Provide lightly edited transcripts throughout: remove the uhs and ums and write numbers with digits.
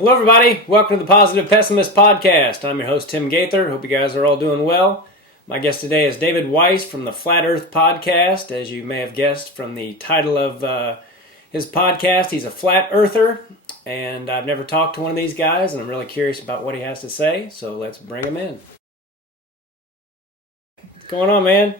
Hello, everybody. Welcome to the Positive Pessimist Podcast. I'm your host, Tim Gaither. Hope you guys are all doing well. My guest today is David Weiss from the Flat Earth Podcast. As you may have guessed from the title of his podcast, he's a flat earther. And I've never talked to one of these guys, and I'm really curious about what he has to say. So let's bring him in. What's going on, man?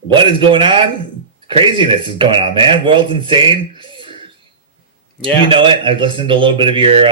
What is going on? Craziness is going on, man. World's insane. Yeah. You know it. I've listened to a little bit of your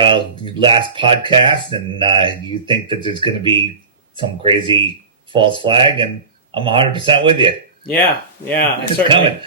last podcast, and you think that there's going to be some crazy false flag, and I'm 100% with you. Yeah. It's coming.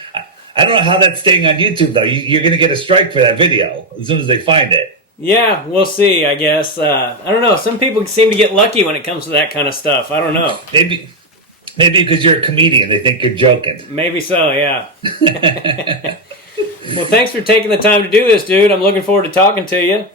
I don't know how that's staying on YouTube, though. You're going to get a strike for that video as soon as they find it. Yeah, we'll see, I guess. I don't know. Some people seem to get lucky when it comes to that kind of stuff. I don't know. Maybe because you're a comedian, they think you're joking. Maybe so, yeah. Well, thanks for taking the time to do this, dude. I'm looking forward to talking to you.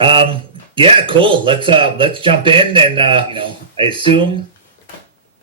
Yeah, cool. Let's jump in, and I assume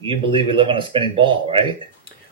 you believe we live on a spinning ball, right?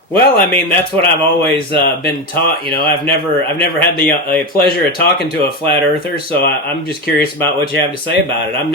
Well, I mean, that's what I've always been taught. You know, I've never had the pleasure of talking to a flat earther, so I'm just curious about what you have to say about it. I'm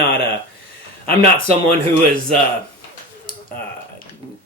not someone who is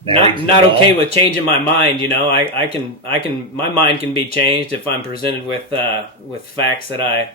not okay with changing my mind. You know, my mind can be changed if I'm presented with facts that I.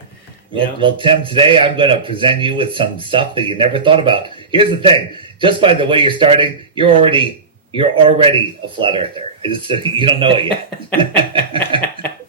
Well, Tim, today I'm going to present you with some stuff that you never thought about. Here's the thing: just by the way you're starting, you're already a flat earther. You don't know it yet.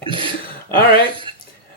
All right.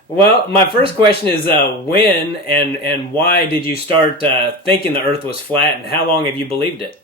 Well, my first question is when and why did you start thinking the Earth was flat, and how long have you believed it?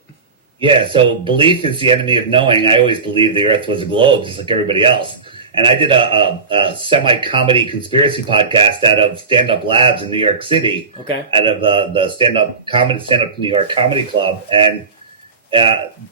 Yeah, so belief is the enemy of knowing. I always believed the Earth was a globe, just like everybody else. And I did a semi-comedy conspiracy podcast out of Stand Up Labs in New York City. Okay. Out of the Stand Up New York Comedy Club. And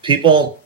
people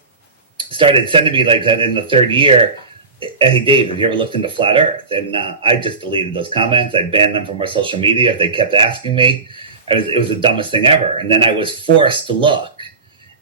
started sending me like that in the third year. Hey, Dave, have you ever looked into flat Earth? And I just deleted those comments. I banned them from our social media if they kept asking me. It was the dumbest thing ever. And then I was forced to look.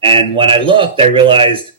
And when I looked, I realized,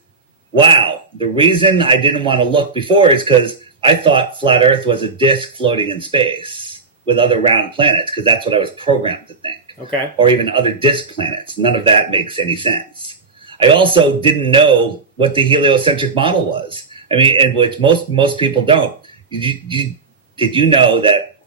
wow, the reason I didn't want to look before is because I thought flat Earth was a disk floating in space with other round planets, because that's what I was programmed to think. Okay. Or even other disk planets. None of that makes any sense. I also didn't know what the heliocentric model was. I mean, and which most people don't. Did you know that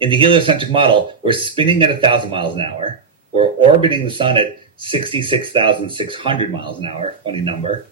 in the heliocentric model, we're spinning at 1,000 miles an hour, we're orbiting the sun at 66,600 miles an hour, funny number.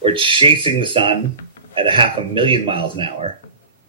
We're chasing the sun at 500,000 miles an hour,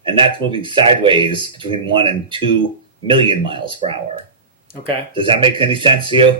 and that's moving sideways between 1 and 2 million miles per hour. Okay. Does that make any sense to you?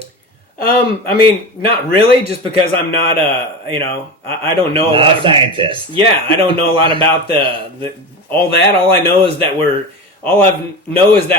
I mean, not really, just because I'm not I don't know a lot of scientist. Yeah, I don't know a lot about the all that. All I know is that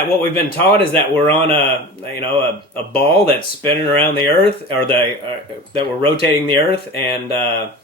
what we've been taught is that we're on a ball that's spinning around the Earth, or that we're rotating the Earth, and that's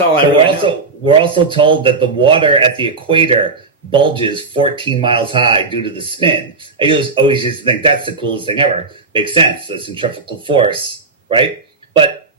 all I really know. We're also told that the water at the equator bulges 14 miles high due to the spin. I always used to think that's the coolest thing ever. Makes sense, the centrifugal force, right? But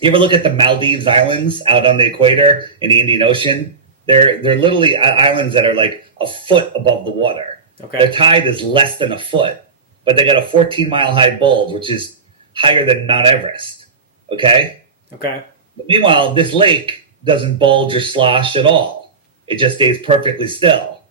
you ever look at the Maldives Islands out on the equator in the Indian Ocean? They're literally islands that are like a foot above the water. Okay. Their tide is less than a foot, but they got a 14-mile high bulge, which is higher than Mount Everest. Okay? Okay. But meanwhile, this lake doesn't bulge or slosh at all. It just stays perfectly still.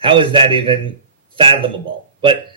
How is that even fathomable? But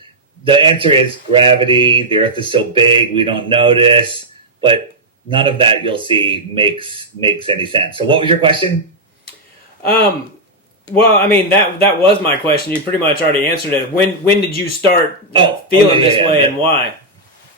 the answer is gravity. The Earth is so big, we don't notice. But none of that, you'll see, makes any sense. So what was your question? Well, I mean, that was my question. You pretty much already answered it. When did you start feeling this way, and why?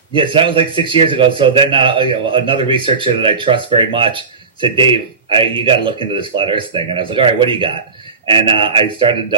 Yes, that was like 6 years ago. So then another researcher that I trust very much said, Dave, you got to look into this flat Earth thing. And I was like, all right, what do you got? And I started,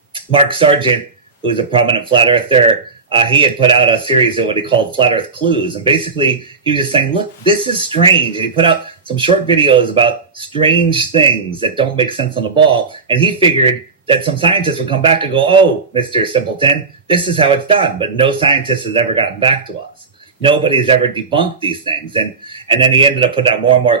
Mark Sargent, who's a prominent flat earther, he had put out a series of what he called Flat Earth Clues. And basically, he was just saying, look, this is strange. And he put out some short videos about strange things that don't make sense on the ball. And he figured that some scientists would come back and go, oh, Mr. Simpleton, this is how it's done. But no scientist has ever gotten back to us. Nobody's ever debunked these things. And then he ended up putting out more and more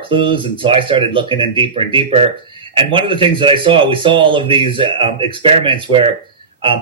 clues. And so I started looking in deeper and deeper. And one of the things that we saw all of these experiments where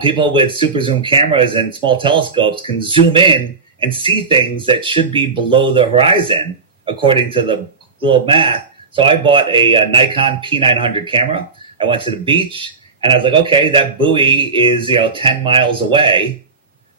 people with super zoom cameras and small telescopes can zoom in and see things that should be below the horizon, according to the globe math. So I bought a Nikon P900 camera. I went to the beach, and I was like, okay, that buoy is 10 miles away.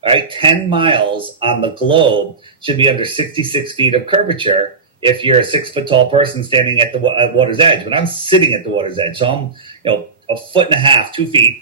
All right, 10 miles on the globe should be under 66 feet of curvature if you're a 6 foot tall person standing at the water's edge. But I'm sitting at the water's edge, so I'm a foot and a half, 2 feet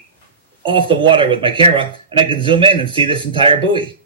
off the water with my camera, and I can zoom in and see this entire buoy.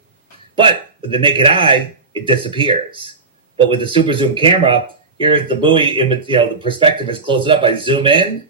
But with the naked eye, it disappears. But with the super zoom camera, here's the buoy. The perspective is close up. I zoom in,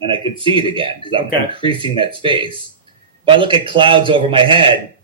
and I can see it again because I'm increasing that space. If I look at clouds over my head,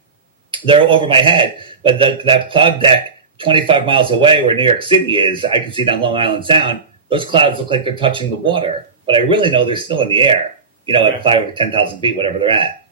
they're over my head, but that cloud deck 25 miles away where New York City is, I can see down Long Island Sound, those clouds look like they're touching the water, but I really know they're still in the air, at 5 or 10,000 feet, whatever they're at.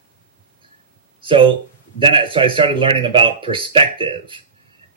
So I started learning about perspective,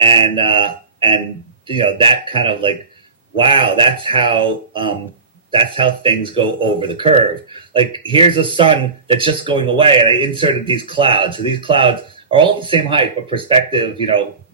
and that kind of like, wow, that's how things go over the curve. Like, here's a sun that's just going away, and I inserted these clouds. So these clouds are all the same height, but perspective,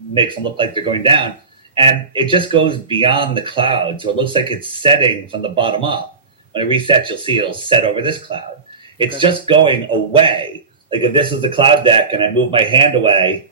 makes them look like they're going down. And it just goes beyond the cloud. So it looks like it's setting from the bottom up. When it resets, you'll see it'll set over this cloud. It's just going away. Like if this is the cloud deck and I move my hand away,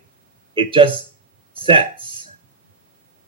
it just sets,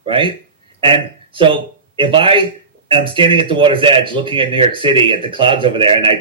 right? And so if I am standing at the water's edge looking at New York City at the clouds over there, and I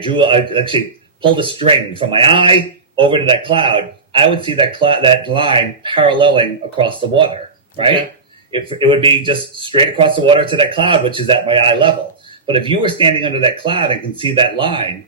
actually pulled a string from my eye over to that cloud, I would see that line paralleling across the water, right? Okay. It would be just straight across the water to that cloud, which is at my eye level. But if you were standing under that cloud and can see that line,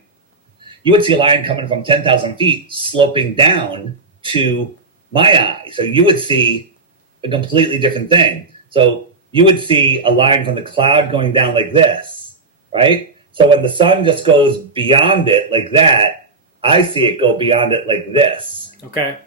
you would see a line coming from 10,000 feet sloping down to my eye. So you would see a completely different thing. So you would see a line from the cloud going down like this, right? So when the sun just goes beyond it like that, I see it go beyond it like this. Okay.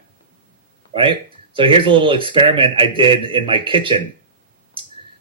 Right? So here's a little experiment I did in my kitchen.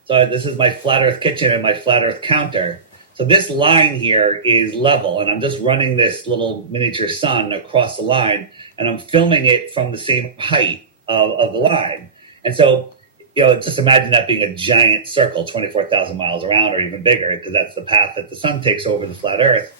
So this is my flat earth kitchen and my flat earth counter. So this line here is level, and I'm just running this little miniature sun across the line, and I'm filming it from the same height of the line. And so, just imagine that being a giant circle, 24,000 miles around or even bigger, because that's the path that the sun takes over the flat earth.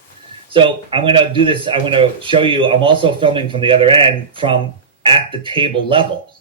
So I'm going to do this. I'm going to show you. I'm also filming from the other end from at the table level.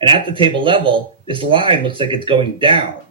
And at the table level, this line looks like it's going down.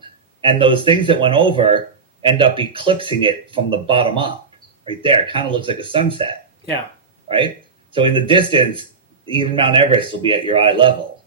And those things that went over end up eclipsing it from the bottom up. Right there. It kind of looks like a sunset. Yeah. Right? So in the distance, even Mount Everest will be at your eye level.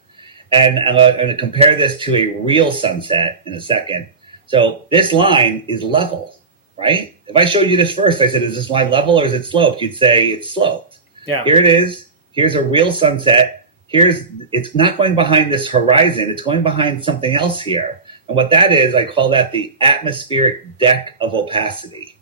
And I'm going to compare this to a real sunset in a second. So this line is level. Right? If I showed you this first, I said, is this line level or is it sloped? You'd say it's sloped. Yeah. Here it is. Here's a real sunset. It's not going behind this horizon. It's going behind something else here. And what that is, I call that the atmospheric deck of opacity.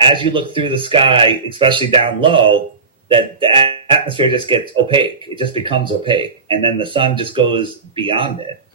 As you look through the sky, especially down low, that the atmosphere just gets opaque. It just becomes opaque. And then the sun just goes beyond it.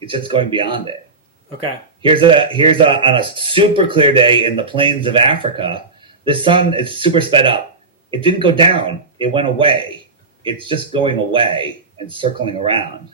It's just going beyond it. Okay. Here's on a super clear day in the plains of Africa. The sun is super sped up. It didn't go down. It went away. It's just going away and circling around.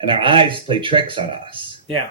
And our eyes play tricks on us. Yeah.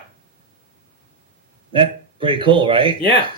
That's pretty cool, right? Yeah.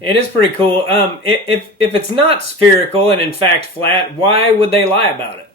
It is pretty cool. If it's not spherical and in fact flat, why would they lie about it?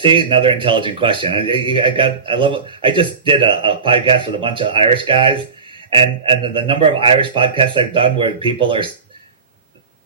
See, another intelligent question. I just did a podcast with a bunch of Irish guys, and the number of Irish podcasts I've done where people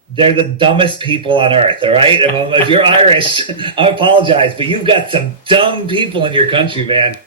they're the dumbest people on earth. All right, if you're Irish, I apologize, but you've got some dumb people in your country, man.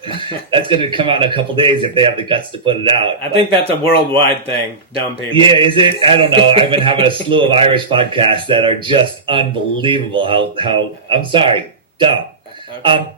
That's going to come out in a couple days if they have the guts to put it out. I think that's a worldwide thing. Dumb people. Yeah, is it? I don't know. I've been having a slew of Irish podcasts that are just unbelievable. How I'm sorry. Dumb. Okay.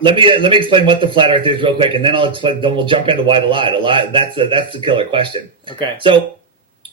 Let me explain what the flat Earth is real quick, and then I'll explain. Then we'll jump into why the lie. The lie. That's the killer question. Okay. So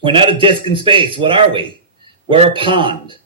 we're not a disc in space. What are we? We're a pond.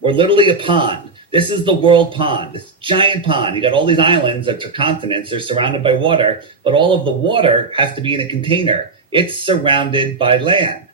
We're literally a pond. This is the world pond. This giant pond. You got all these islands that are continents. They're surrounded by water, but all of the water has to be in a container. It's surrounded by land.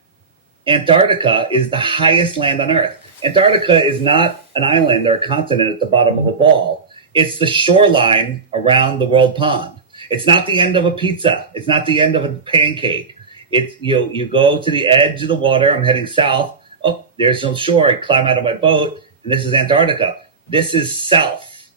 Antarctica is the highest land on Earth. Antarctica is not an island or a continent at the bottom of a ball. It's the shoreline around the world pond. It's not the end of a pizza. It's not the end of a pancake. It's you go to the edge of the water. I'm heading south. Oh, there's no shore. I climb out of my boat, and this is Antarctica. This is south.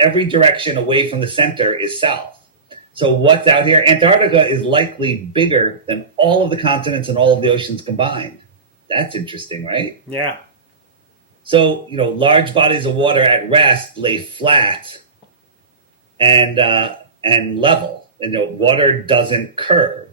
Every direction away from the center is south. So what's out here? Antarctica is likely bigger than all of the continents and all of the oceans combined. That's interesting, right? Yeah. So, large bodies of water at rest lay flat and level, and water doesn't curve.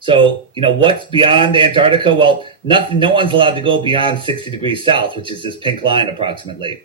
So, what's beyond Antarctica? Well, nothing. No one's allowed to go beyond 60 degrees south, which is this pink line approximately.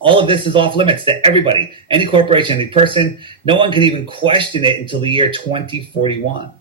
All of this is off limits to everybody, any corporation, any person. No one can even question it until the year 2041,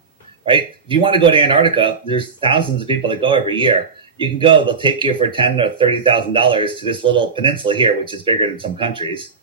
right? If you want to go to Antarctica, there's thousands of people that go every year. You can go. They'll take you for $10,000 or $30,000 to this little peninsula here, which is bigger than some countries,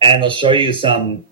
and they'll show you some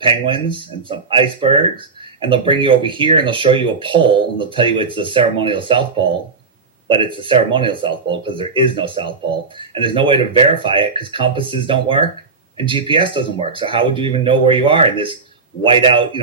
penguins and some icebergs, and they'll bring you over here and they'll show you a pole, and they'll tell you it's a ceremonial South Pole. But it's a ceremonial South Pole because there is no South Pole. And there's no way to verify it because compasses don't work and GPS doesn't work. So how would you even know where you are in this whiteout,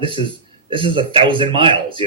this is 1,000 miles,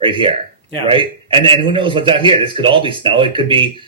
right here. Yeah. Right? And who knows what's out here? This could all be snow. It could be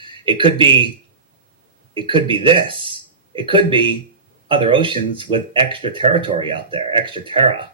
this. It could be other oceans with extra territory out there, extra terra,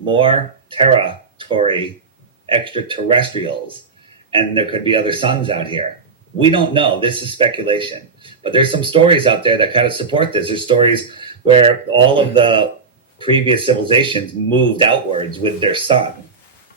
more territory, extraterrestrials. And there could be other suns out here. We don't know. This is speculation. But there's some stories out there that kind of support this. There's stories where all of the previous civilizations moved outwards with their sun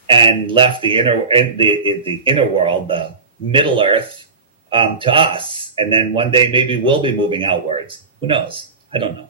and left the inner world, the Middle Earth, to us. And then one day maybe we'll be moving outwards. Who knows? I don't know.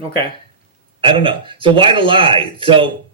Okay. I don't know. So why the lie? So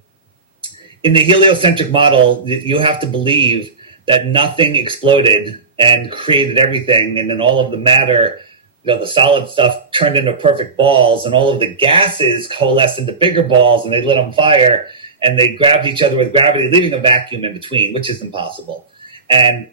in the heliocentric model, you have to believe that nothing exploded and created everything, and then all of the matter, the solid stuff turned into perfect balls, and all of the gases coalesced into bigger balls, and they lit on fire, and they grabbed each other with gravity, leaving a vacuum in between, which is impossible. And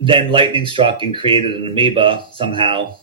then lightning struck and created an amoeba somehow,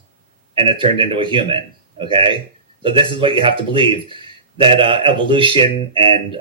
and it turned into a human, okay? So this is what you have to believe, that evolution and,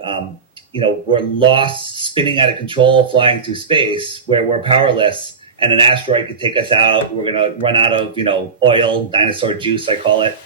we're lost, spinning out of control, flying through space, where we're powerless, and an asteroid could take us out. We're going to run out of, oil, dinosaur juice, I call it.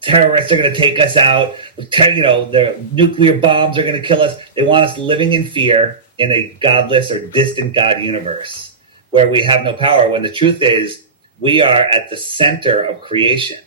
Terrorists are going to take us out. The nuclear bombs are going to kill us. They want us living in fear in a godless or distant God universe where we have no power, when the truth is we are at the center of creation.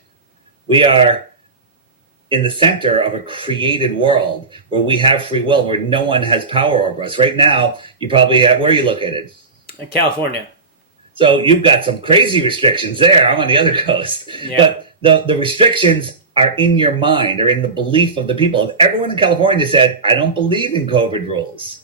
We are in the center of a created world where we have free will, where no one has power over us. Right now, you probably where are you located? In California. So you've got some crazy restrictions there. I'm on the other coast. Yeah. But the restrictions are in your mind, or in the belief of the people. If everyone in California said, I don't believe in COVID rules,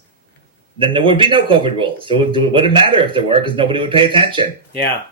then there would be no COVID rules. So it wouldn't matter if there were, because nobody would pay attention. Yeah.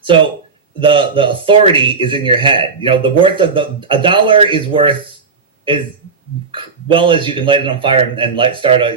So the authority is in your head. The worth of a dollar is worth as well as you can light it on fire and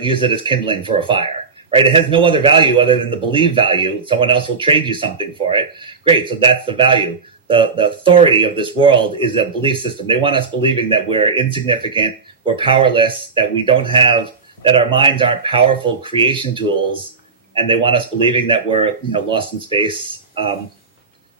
use it as kindling for a fire, right? It has no other value other than the believed value. Someone else will trade you something for it. Great. So that's the value. The authority of this world is a belief system. They want us believing that we're insignificant, we're powerless, that we don't have, that our minds aren't powerful creation tools. And they want us believing that we're lost in space,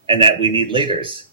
and that we need leaders,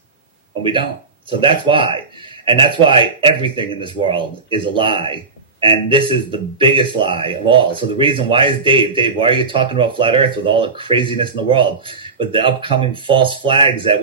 and we don't. So that's why. And that's why everything in this world is a lie. And this is the biggest lie of all. So the reason why is Dave, why are you talking about flat Earth with all the craziness in the world, with the upcoming false flags that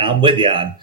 I'm with you on?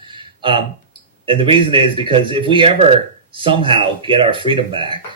And the reason is because if we ever somehow get our freedom back,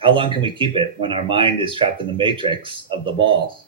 how long can we keep it when our mind is trapped in the matrix of the ball?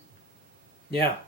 Yeah.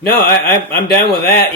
No, I'm down with that.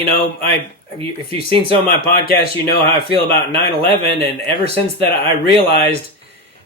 If you've seen some of my podcasts, you know how I feel about 9/11. And ever since that, I realized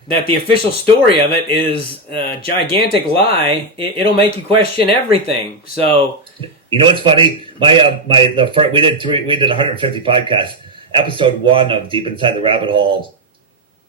that the official story of it is a gigantic lie. It'll make you question everything. So, what's funny? We did 150 podcasts. Episode 1 of Deep Inside the Rabbit Hole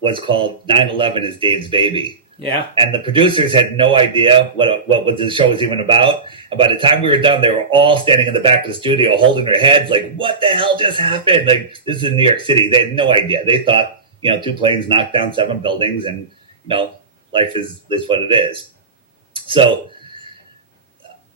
was called 9/11 is Dave's Baby. Yeah. And the producers had no idea what the show was even about. And by the time we were done, they were all standing in the back of the studio holding their heads like, what the hell just happened? Like, this is in New York City. They had no idea. They thought, 2 planes knocked down 7 buildings and, life is what it is. So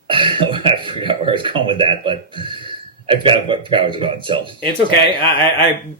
I forgot where I was going with that, but I forgot where I was going. So it's okay.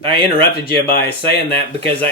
I interrupted you by saying that because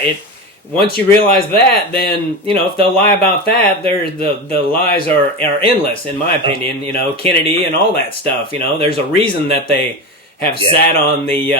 once you realize that, then if they'll lie about that, the lies are endless, in my opinion. Kennedy and all that stuff. There's a reason that they have sat on the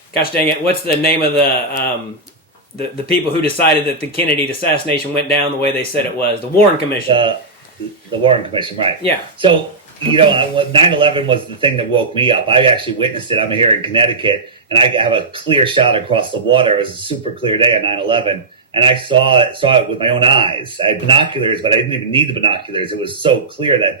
gosh dang it, what's the name of the people who decided that the Kennedy assassination went down the way they said it was? The Warren Commission. The Warren Commission, right? Yeah. So 9/11 was the thing that woke me up. I actually witnessed it. I'm here in Connecticut. And I have a clear shot across the water. It was a super clear day on 9/11. And I saw it with my own eyes. I had binoculars, but I didn't even need the binoculars. It was so clear that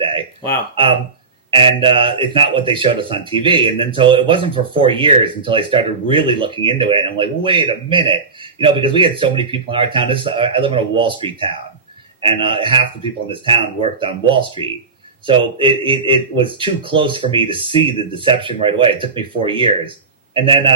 day. Wow. And it's not what they showed us on TV. And then so it wasn't for 4 years until I started really looking into it. And I'm like, wait a minute. Because we had so many people in our town. I live in a Wall Street town. And half the people in this town worked on Wall Street. So it was too close for me to see the deception right away. It took me 4 years. And then,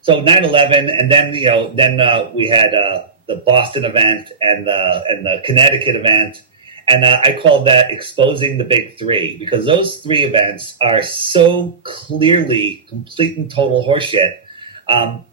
so 9/11, and then we had the Boston event and the Connecticut event, and I called that exposing the big three, because those 3 events are so clearly complete and total horseshit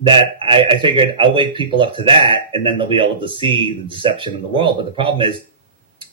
that I figured I'll wake people up to that, and then they'll be able to see the deception in the world. But the problem is,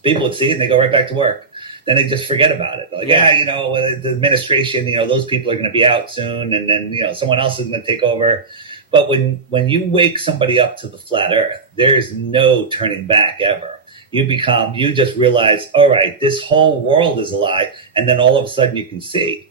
people would see it and they go right back to work. Then they just forget about it. Like, the administration, those people are going to be out soon, and then, someone else is going to take over. But when you wake somebody up to the flat earth, there's no turning back ever. You just realize, all right, this whole world is a lie. And then all of a sudden you can see.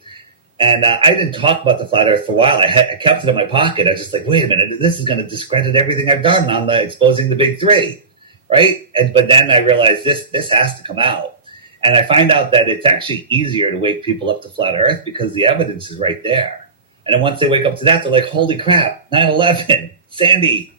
And I didn't talk about the flat earth for a while. I kept it in my pocket. I was just like, wait a minute, this is going to discredit everything I've done on the exposing the big three. Right. But then I realized this has to come out. And I find out that it's actually easier to wake people up to flat earth because the evidence is right there. And then once they wake up to that, they're like, holy crap, 9/11, Sandy,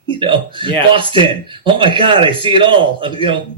Boston. Oh my God, I see it all. The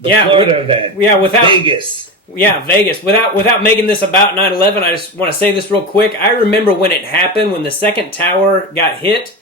Florida event. Vegas. Yeah, Vegas. Without making this about 9/11, I just want to say this real quick. I remember when it happened, when the second tower got hit.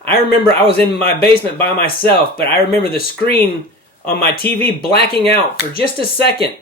I remember I was in my basement by myself, but I remember the screen on my TV blacking out for just a second,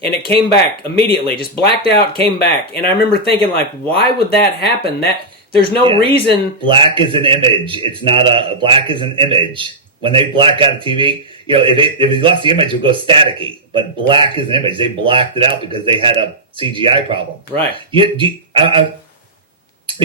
and it came back immediately. Just blacked out, came back. And I remember thinking, like, why would that happen? There's no reason. Black is an image. It's not black is an image. When they black out a TV, if you lost the image, it would go staticky. But black is an image. They blacked it out because they had a CGI problem. Right. We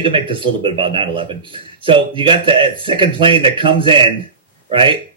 can make this a little bit about 9/11. So you got the second plane that comes in, right?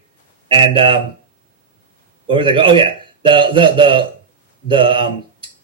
And where was I go? Oh yeah, the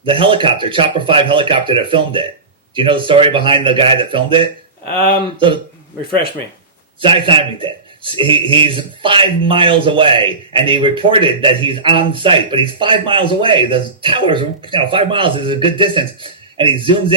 helicopter, Chopper 5 helicopter that filmed it. Do you know the story behind the guy that filmed it? Refresh me. Cy Symington. He's 5 miles away, and he reported that he's on site, but he's 5 miles away. The towers, 5 miles is a good distance. And he zooms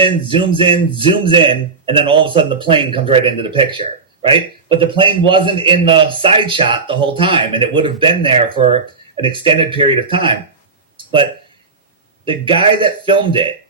in, and then all of a sudden the plane comes right into the picture, right? But the plane wasn't in the side shot the whole time, and it would have been there for an extended period of time. But the guy that filmed it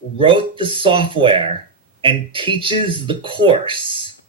wrote the software and teaches the course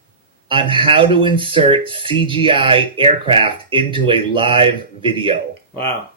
on how to insert CGI aircraft into a live video. Wow.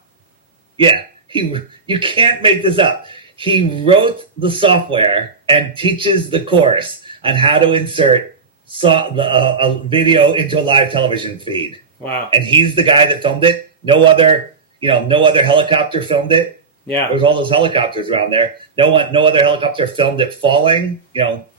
Yeah, you can't make this up. He wrote the software and teaches the course on how to insert a video into a live television feed. Wow. And he's the guy that filmed it. No other helicopter filmed it. Yeah. There's all those helicopters around there. No other helicopter filmed it falling.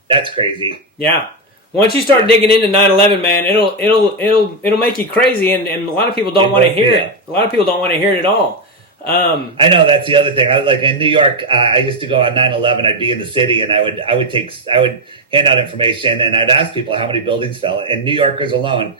That's crazy. Yeah. Once you start digging into 9/11, man, it'll make you crazy, and a lot of people don't want to hear it. A lot of people don't want to hear it at all. I know that's the other thing. Like in New York, I used to go on 9/11. I'd be in the city, and I would hand out information, and I'd ask people how many buildings fell. And New Yorkers alone,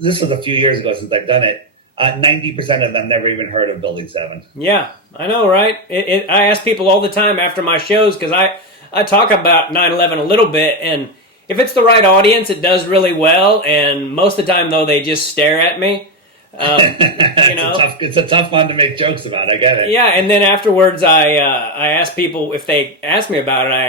this was a few years ago since I've done it. 90% of them never even heard of Building 7. Yeah, I know, right? I ask people all the time after my shows because I talk about 9/11 a little bit, and if it's the right audience, it does really well. And most of the time, though, they just stare at me. It's a tough one to make jokes about. I get it. Yeah, and then afterwards, I ask people if they ask me about it. I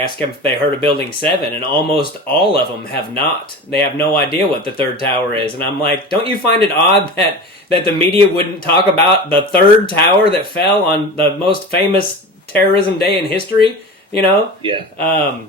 ask them if they heard of Building 7, and almost all of them have not. They have no idea what the third tower is, and I'm like, don't you find it odd that the media wouldn't talk about the third tower that fell on the most famous terrorism day in history? Yeah.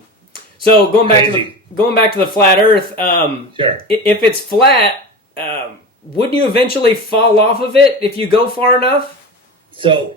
So going back to the flat Earth. Sure. If it's flat. Wouldn't you eventually fall off of it if you go far enough? So,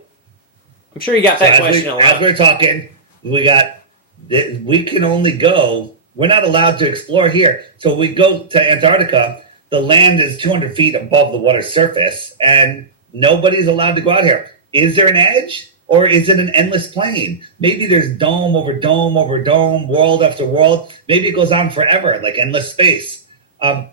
I'm sure you got that question a lot. As we're talking, we can only go. We're not allowed to explore here. So we go to Antarctica. The land is 200 feet above the water surface, and nobody's allowed to go out here. Is there an edge, or is it an endless plain? Maybe there's dome over dome over dome, world after world. Maybe it goes on forever, like endless space.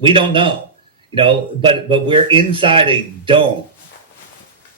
We don't know. But we're inside a dome.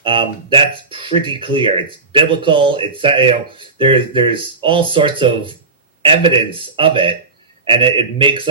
That's pretty clear. It's biblical. It's there's all sorts of evidence of it, and it makes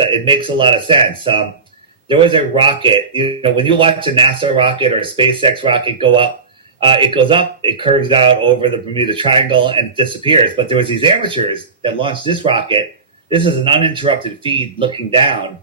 a lot of sense. There was a rocket. When you watch a NASA rocket or a SpaceX rocket go up, it goes up, it curves out over the Bermuda Triangle, and it disappears. But there was these amateurs that launched this rocket. This is an uninterrupted feed looking down,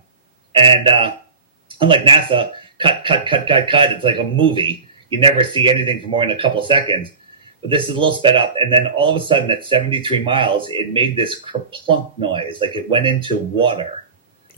and unlike NASA, cut. It's like a movie. You never see anything for more than a couple seconds. But this is a little sped up. And then all of a sudden at 73 miles, it made this kerplunk noise. Like it went into water,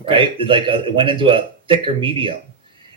right? It went into a thicker medium.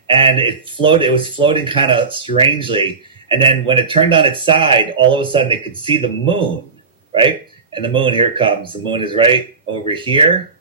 And it floated. It was floating kind of strangely. And then when it turned on its side, all of a sudden it could see the moon, right? And the moon, here it comes. The moon is right over here.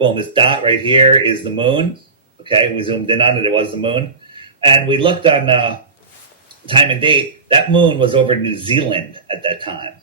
Boom, this dot right here is the moon. Okay, we zoomed in on it. It was the moon. And we looked on time and date. That moon was over New Zealand at that time.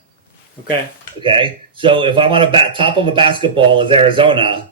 Okay. So if I'm on top of a basketball as Arizona,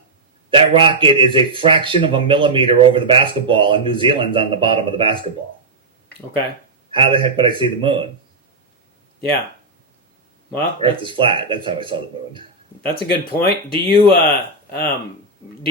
that rocket is a fraction of a millimeter over the basketball, and New Zealand's on the bottom of the basketball. Okay. How the heck would I see the moon? Yeah. Well, Earth is flat. That's how I saw the moon. That's a good point. Do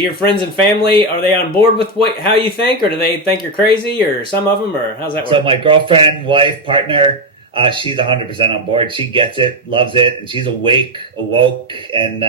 your friends and family, are they on board with how you think, or do they think you're crazy, or some of them, or how's that work? So my girlfriend, wife, partner, she's 100% on board. She gets it, loves it, and she's awoke, and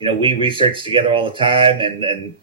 we research together all the time, and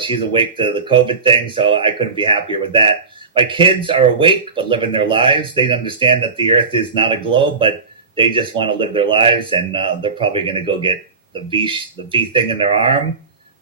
she's awake to the COVID thing, so I couldn't be happier with that. My kids are awake but living their lives. They understand that the Earth is not a globe, but they just want to live their lives, and they're probably going to go get the V thing in their arm.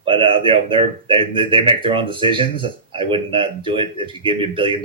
But they make their own decisions. I wouldn't do it if you gave me $1 billion.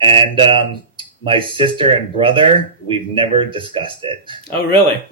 And my sister and brother, we've never discussed it. Oh, really?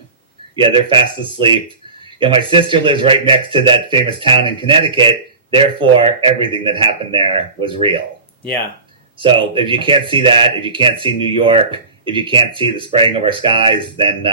Yeah, they're fast asleep. My sister lives right next to that famous town in Connecticut. Therefore, everything that happened there was real. Yeah. So if you can't see that, if you can't see New York, if you can't see the spraying of our skies, then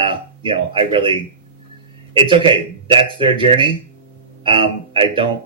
it's okay. That's their journey. I don't,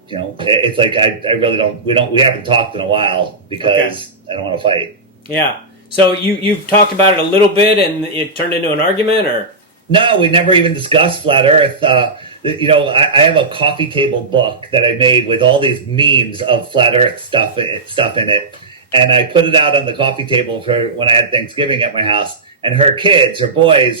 it's like, I really don't, we haven't talked in a while because I don't want to fight. Yeah. So you've talked about it a little bit and it turned into an argument, or? No, we never even discussed flat Earth. I have a coffee table book that I made with all these memes of flat Earth stuff in it. And I put it out on the coffee table for when I had Thanksgiving at my house, and her kids, her boys,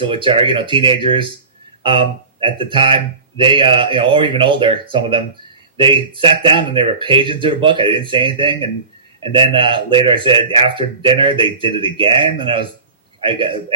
which are, teenagers, at the time, they, or even older, some of them, they sat down and they were paging through the book. I didn't say anything. And then later I said, after dinner, they did it again. And I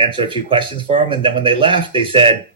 answered a few questions for them. And then when they left, I said,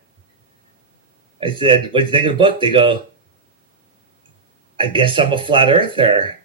what'd you think of the book? They go, I guess I'm a flat earther.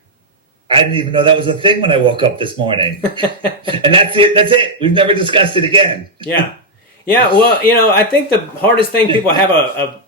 I didn't even know that was a thing when I woke up this morning. And that's it. We've never discussed it again. Yeah. Yeah, well, I think the hardest thing people have a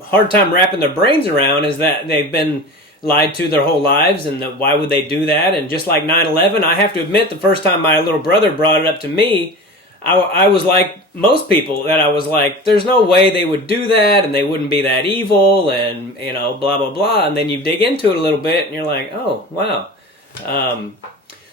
hard time wrapping their brains around is that they've been lied to their whole lives, and why would they do that? And just like 9/11, I have to admit, the first time my little brother brought it up to me, I was like most people, that I was like, there's no way they would do that, and they wouldn't be that evil, and, blah, blah, blah. And then you dig into it a little bit, and you're like, oh, wow.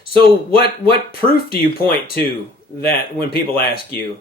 So what proof do you point to that when people ask you?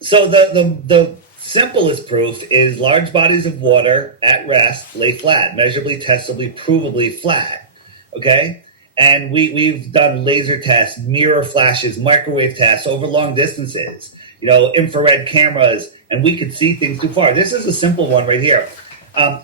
So the Simplest proof is large bodies of water at rest lay flat, measurably, testably, provably flat. Okay? And we've done laser tests, mirror flashes, microwave tests over long distances, infrared cameras, and we could see things too far. This is a simple one right here.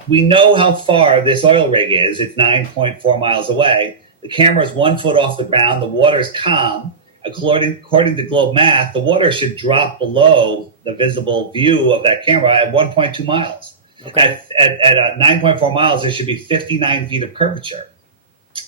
We know how far this oil rig is. It's 9.4 miles away. The camera is 1 foot off the ground. The water is calm. According to globe math, the water should drop below the visible view of that camera at 1.2 miles. Okay. At 9.4 miles, there should be 59 feet of curvature.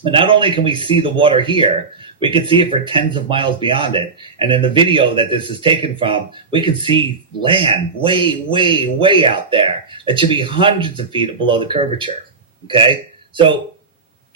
But not only can we see the water here, we can see it for tens of miles beyond it. And in the video that this is taken from, we can see land way, way, way out there. It should be hundreds of feet below the curvature. Okay? So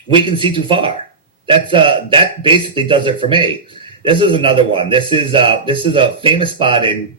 we can see too far. That basically does it for me. This is another one. This is a famous spot in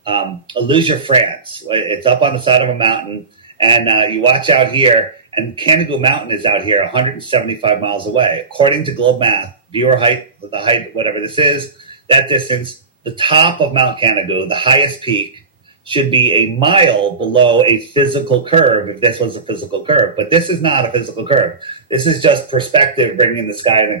Aluja, France. It's up on the side of a mountain, and you watch out here, and Canigou Mountain is out here 175 miles away. According to globe math, viewer height, the height, whatever this is, that distance, the top of Mount Canigou, the highest peak, should be a mile below a physical curve if this was a physical curve. But this is not a physical curve. This is just perspective bringing the sky and the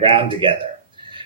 ground together.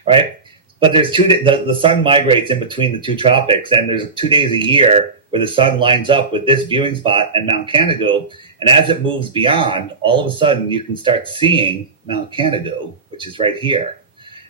Right? But there's the sun migrates in between the two tropics, and there's 2 days a year where the sun lines up with this viewing spot and Mount Canigou. And as it moves beyond, all of a sudden you can start seeing Mount Canigou, which is right here.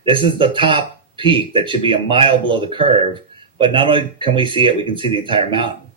This is the top peak that should be a mile below the curve, but not only can we see it, we can see the entire mountain.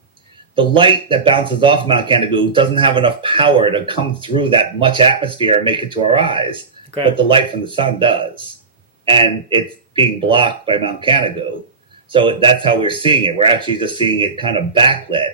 The light that bounces off Mount Canigou doesn't have enough power to come through that much atmosphere and make it to our eyes, but the light from the sun does. And it's being blocked by Mount Canigou. So that's how we're seeing it. We're actually just seeing it kind of backlit.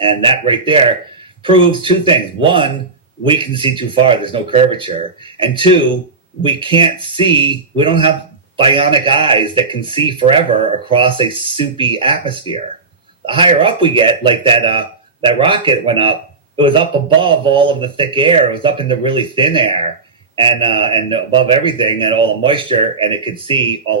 And that right there proves two things. One, we can see too far. There's no curvature. And two, we can't see. We don't have bionic eyes that can see forever across a soupy atmosphere. The higher up we get, like that rocket went up, it was up above all of the thick air. It was up in the really thin air. And above everything and all the moisture, and it could see all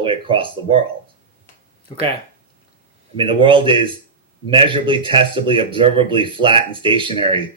the way across the world. Okay. I mean, the world is measurably, testably, observably flat and stationary.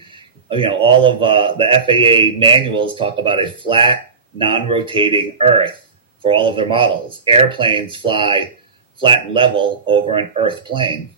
All of the FAA manuals talk about a flat, non-rotating Earth for all of their models. Airplanes fly flat and level over an Earth plane.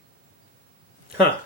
Huh.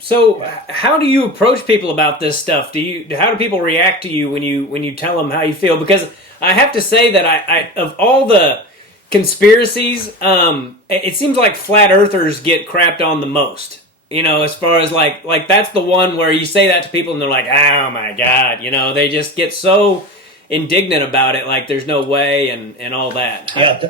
So how do you approach people about this stuff? How do people react to you when you tell them how you feel? Because I have to say that I of all the conspiracies, it seems like flat earthers get crapped on the most. As far as like that's the one where you say that to people and they're like, oh my God, they just get so indignant about it, like there's no way and all that. Yeah,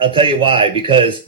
I'll tell you why. Because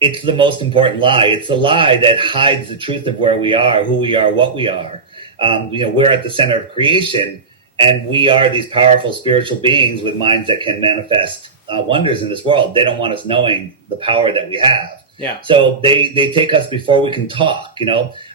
it's the most important lie. It's the lie that hides the truth of where we are, who we are, what we are. We're at the center of creation, and we are these powerful spiritual beings with minds that can manifest wonders in this world. They don't want us knowing the power that we have. Yeah. So they take us before we can talk.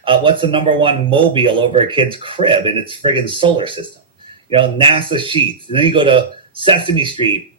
What's the number one mobile over a kid's crib? And it's friggin' solar system. NASA sheets. And then you go to Sesame Street.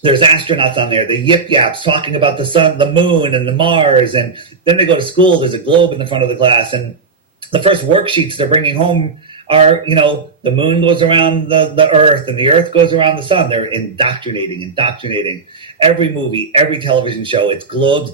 There's astronauts on there, the yip yaps talking about the sun, the moon, and the Mars. And then they go to school, there's a globe in the front of the class. And the first worksheets they're bringing home are, the moon goes around the earth and the earth goes around the sun. They're indoctrinating. Every movie, every television show, it's globes,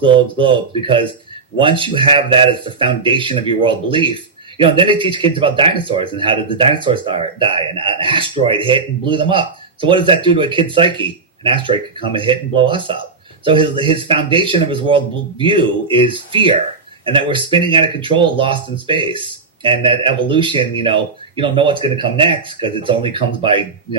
because once you have that as the foundation of your world belief, then they teach kids about dinosaurs and how did the dinosaurs die, and an asteroid hit and blew them up. So what does that do to a kid's psyche? An asteroid could come and hit and blow us up. So his foundation of his world view is fear, and that we're spinning out of control, lost in space, and that evolution, you don't know what's going to come next because it only comes by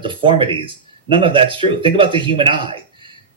deformities. None of that's true. Think about the human eye.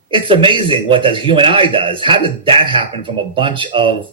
It's amazing what the human eye does. How did that happen from a bunch of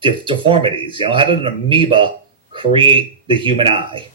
deformities? How did an amoeba create the human eye?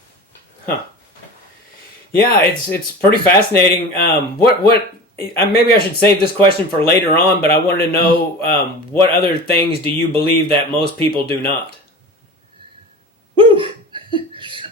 Huh. Yeah, it's pretty fascinating. Maybe I should save this question for later on, but I wanted to know what other things do you believe that most people do not? Whew.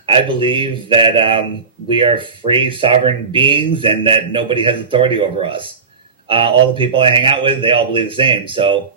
I believe that we are free, sovereign beings and that nobody has authority over us. All the people I hang out with, they all believe the same. So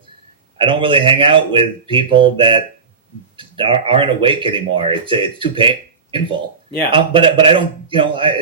I don't really hang out with people that aren't awake anymore. It's too painful. Yeah. But I don't,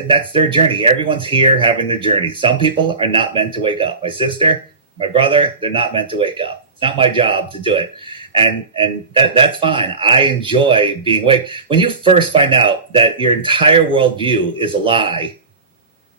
that's their journey. Everyone's here having their journey. Some people are not meant to wake up. My sister, my brother, they're not meant to wake up. It's not my job to do it. And that's fine. I enjoy being awake. When you first find out that your entire worldview is a lie,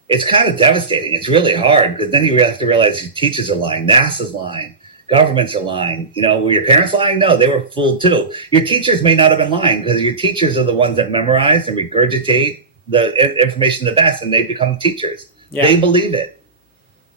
it's kind of devastating. It's really hard, because then you have to realize your teachers are lying, NASA's lying, governments are lying. Were your parents lying? No, they were fooled too. Your teachers may not have been lying, because your teachers are the ones that memorize and regurgitate the information the best, and they become teachers. Yeah. They believe it.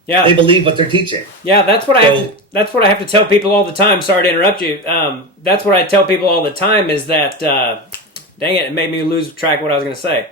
Yeah, they believe what they're teaching. Yeah, that's what I have to tell people all the time. Sorry to interrupt you. That's what I tell people all the time is that. Dang it made me lose track of what I was going to say.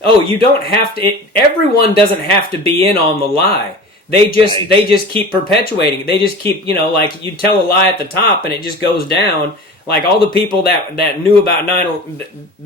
You don't have to. Everyone doesn't have to be in on the lie. They just keep perpetuating. They just keep, like you tell a lie at the top and it just goes down. Like all the people that knew about didn't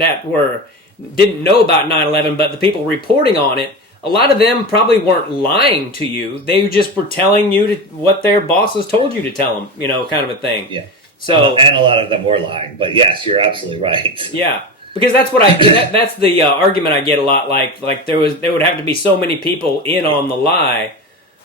know about 9/11, but the people reporting on it. A lot of them probably weren't lying to you. They just were telling you what their bosses told you to tell them, kind of a thing. Yeah. So and a lot of them were lying, but yes, you're absolutely right. Yeah, because that's what that's the argument I get a lot. Like there would have to be so many people in on the lie.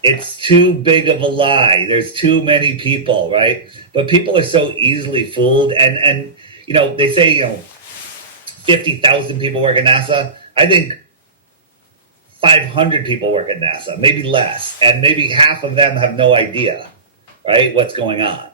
It's too big of a lie. There's too many people, right? But people are so easily fooled, and they say 50,000 people work at NASA. I think 500 people work at NASA, maybe less, and maybe half of them have no idea, right, what's going on.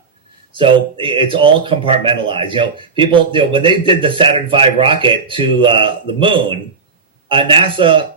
So it's all compartmentalized. People, when they did the Saturn V rocket to the moon, NASA,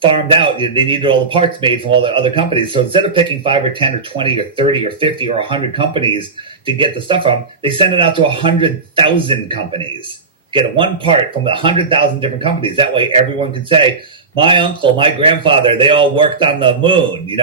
farmed out. They needed all the parts made from all the other companies. So instead of picking 5 or 10 or 20 or 30 or 50 or 100 companies to get the stuff from, they sent it out to 100,000 companies. Get one part from 100,000 different companies. That way everyone can say, my uncle, my grandfather, they all worked on the moon, they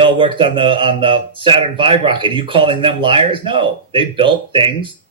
all worked on the Saturn V rocket. Are you calling them liars? No, they built things.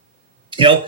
They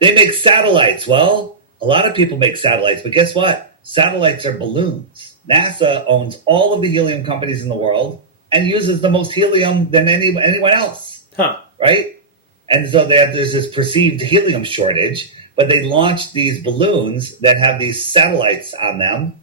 make satellites. Well, a lot of people make satellites, but guess what? Satellites are balloons. NASA owns all of the helium companies in the world and uses the most helium than anyone else. Huh. Right? And so there's this perceived helium shortage. But they launched these balloons that have these satellites on them,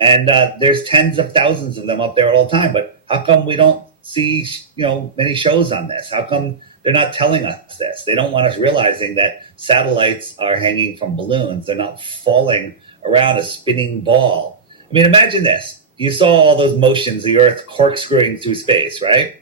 and there's tens of thousands of them up there all the time. But how come we don't see, many shows on this? How come they're not telling us this? They don't want us realizing that satellites are hanging from balloons. They're not falling around a spinning ball. I mean, imagine this. You saw all those motions, the Earth corkscrewing through space, right?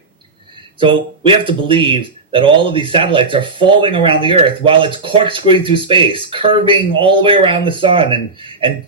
So we have to believe that all of these satellites are falling around the Earth while it's corkscrewing through space, curving all the way around the sun and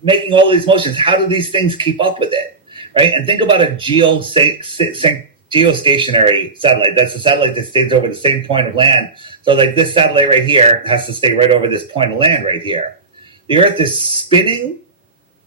making all these motions. How do these things keep up with it, right? And think about a geostationary satellite. That's a satellite that stays over the same point of land. So like this satellite right here has to stay right over this point of land right here. The Earth is spinning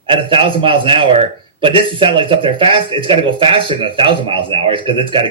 at 1,000 miles an hour, but this satellite's up there fast. It's got to go faster than 1,000 miles an hour because it's got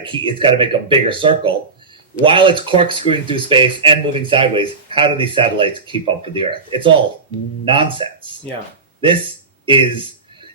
to make a bigger circle. While it's corkscrewing through space and moving sideways, how do these satellites keep up with the Earth? It's all nonsense. Yeah. It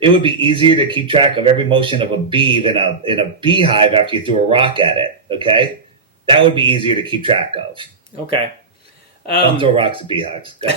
would be easier to keep track of every motion of a bee in a beehive after you threw a rock at it, okay? That would be easier to keep track of. Okay. Don't throw rocks at beehives. Go.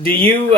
Do you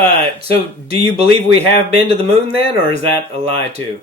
believe we have been to the moon then, or is that a lie too?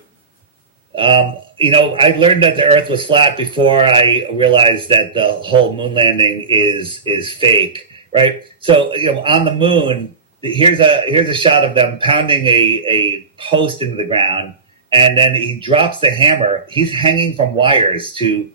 I learned that the Earth was flat before I realized that the whole moon landing is fake, right? So, on the moon, here's a shot of them pounding a post into the ground, and then he drops the hammer. He's hanging from wires to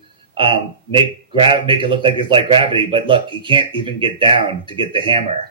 make it look like it's like gravity, but look, he can't even get down to get the hammer.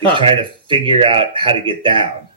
He's trying to figure out how to get down,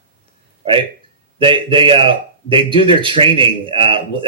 right? They do their training for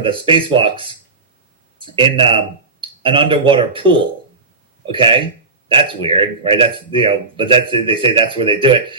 the spacewalks in an underwater pool. Okay, that's weird, right? But they say that's where they do it,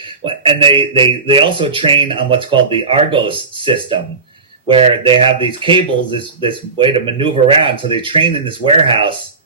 and they also train on what's called the Argos system, where they have these cables, this way to maneuver around. So they train in this warehouse.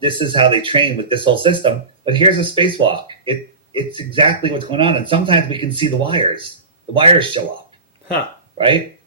This is how they train with this whole system. But here's a spacewalk. It's exactly what's going on, and sometimes we can see the wires. The wires show up, right?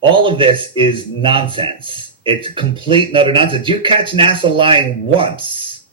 all of this is nonsense. It's complete and utter nonsense. You catch NASA lying once,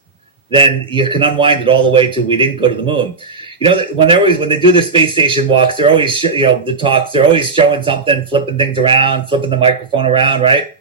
then you can unwind it all the way to we didn't go to the moon. You know, when they do the space station walks, they're always the talks. They're always showing something, flipping things around, flipping the microphone around, right?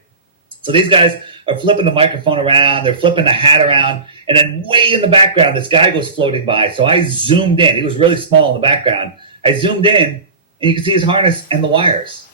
So these guys are flipping the microphone around. They're flipping the hat around, and then way in the background, this guy goes floating by. So I zoomed in. He was really small in the background. I zoomed in, and you can see his harness and the wires.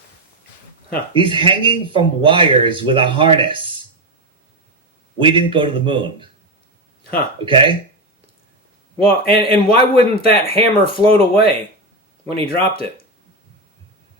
Huh. He's hanging from wires with a harness. We didn't go to the moon. Huh. Okay? Well, and why wouldn't that hammer float away when he dropped it?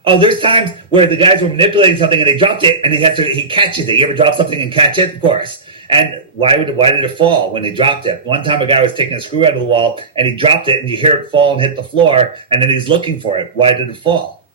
Oh, there's times where the guys were manipulating something and they dropped it and he catches it. You ever drop something and catch it? Of course. And why did it fall when they dropped it? One time a guy was taking a screw out of the wall and he dropped it and you hear it fall and hit the floor and then he's looking for it. Why did it fall?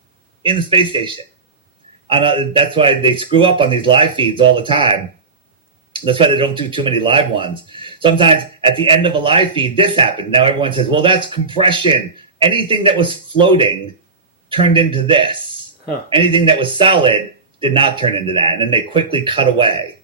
In the space station. That's why they screw up on these live feeds all the time. That's why they don't do too many live ones. Sometimes at the end of a live feed, this happened. Now everyone says, well, that's compression. Anything that was floating turned into this. Huh. Anything that was solid did not turn into that. And then they quickly cut away.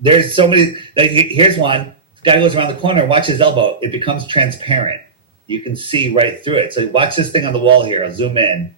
There's so many. Here's one. This guy goes around the corner and watch his elbow. It becomes transparent. You can see right through it. So watch this thing on the wall here. I'll zoom in.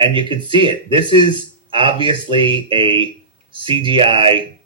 And you can see it. This is obviously a CGI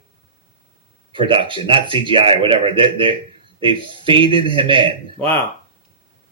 production. Not CGI or whatever. They faded him in. Wow.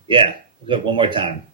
Yeah. Good. One more time.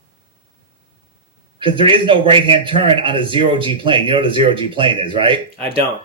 Because there is no right-hand turn on a zero-G plane. You know what a zero-G plane is, right? I don't.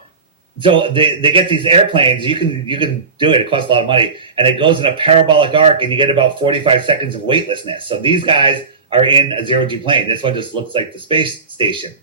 So they get these airplanes. You can do it. It costs a lot of money. And it goes in a parabolic arc, and you get about 45 seconds of weightlessness. So these guys are in a zero-G plane. This one just looks like the space station.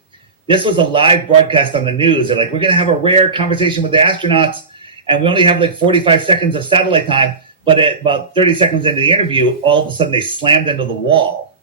This was a live broadcast on the news. They're like, we're going to have a rare conversation with the astronauts, and we only have like 45 seconds of satellite time. But at about 30 seconds into the interview, all of a sudden they slammed into the wall.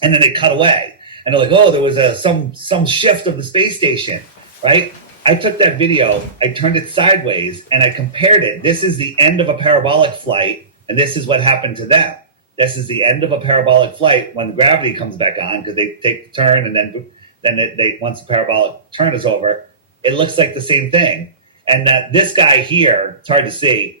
And then they cut away. And they're like, oh, there was some shift of the space station, right? I took that video, I turned it sideways, and I compared it. This is the end of a parabolic flight, and this is what happened to them. This is the end of a parabolic flight when gravity comes back on, because they take the turn, and then they once the parabolic turn is over, it looks like the same thing. And this guy here, it's hard to see,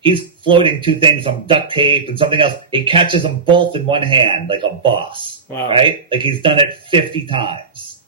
he's floating two things on duct tape and something else. He catches them both in one hand like a boss. Wow. Right? Like he's done it 50 times.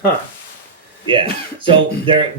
Huh. Yeah. So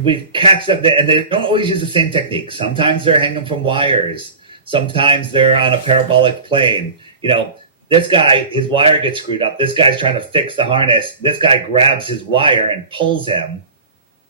we catch them, and they don't always use the same technique. Sometimes they're hanging from wires. Sometimes they're on a parabolic plane. You know, this guy, his wire gets screwed up. This guy's trying to fix the harness. This guy grabs his wire and pulls him.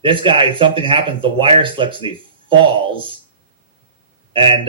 This guy, something happens, the wire slips and he falls. And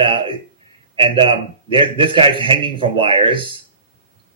this guy's hanging from wires.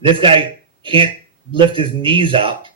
This guy can't lift his knees up,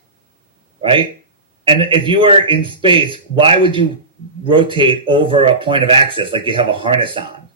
right? And if you were in space, why would you rotate over a point of access like you have a harness on?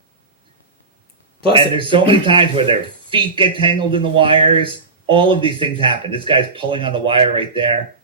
Plus, and there's so many times where their feet get tangled in the wires. All of these things happen. This guy's pulling on the wire right there.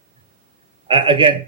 Again,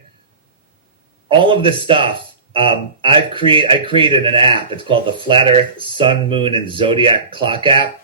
all of this stuff, I created an app. It's called the Flat Earth, Sun, Moon, and Zodiac Clock app,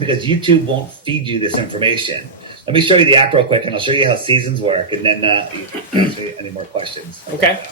because YouTube won't feed you this information. Let me show you the app real quick, and I'll show you how seasons work, and then you can ask me any more questions. Okay.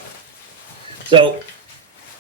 So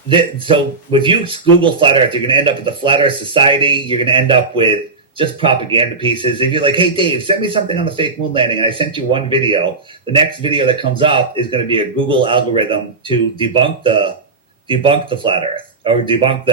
if you Google Flat Earth, you're going to end up with the Flat Earth Society. You're going to end up with just propaganda pieces. If you're like, hey, Dave, send me something on the fake moon landing, and I sent you one video, the next video that comes up is going to be a Google algorithm to debunk the Flat Earth, or debunk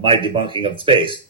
my debunking of space.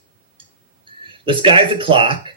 The sky's a clock,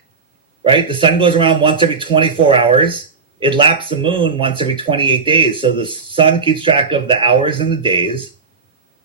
right? The sun goes around once every 24 hours. It laps the moon once every 28 days. So the sun keeps track of the hours and the days.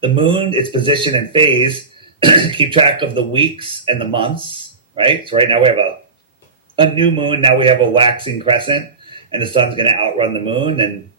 The moon, its position and phase, keep track of the weeks and the months, right? So right now we have a new moon. Now we have a waxing crescent, and the sun's going to outrun the moon, and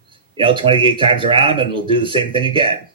28 times around, and it'll do the same thing again.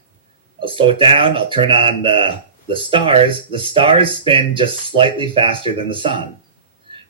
I'll slow it down. I'll turn on the stars. The stars spin just slightly faster than the sun.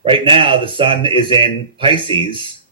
Right now, the sun is in Pisces.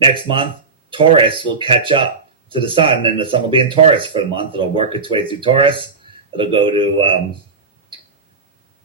Next month, Taurus will catch up to the sun, and the sun will be in Taurus for the month. It'll work its way through Taurus. It'll go to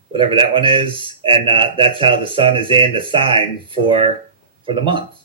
whatever that one is, and that's how the sun is in the sign for the month.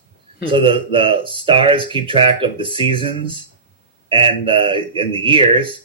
So the stars keep track of the seasons and the years.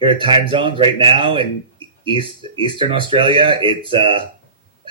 Here are time zones right now in Eastern Australia. It's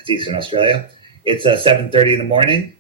Eastern Australia. It's 7:30 in the morning,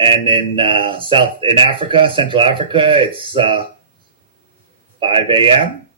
and in Africa, Central Africa, it's 5 a.m.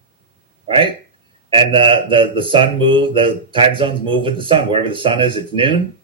Right, and the sun the time zones move with the sun. Wherever the sun is, it's noon,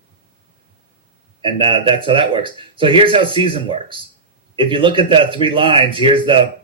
and that's how that works. So here's how season works. If you look at the three lines, here's the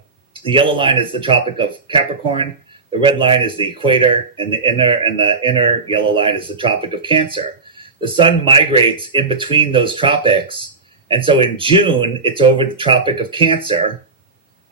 yellow line is the Tropic of Capricorn. The red line is the equator, and the inner yellow line is the Tropic of Cancer. The sun migrates in between those tropics, and so in June it's over the Tropic of Cancer,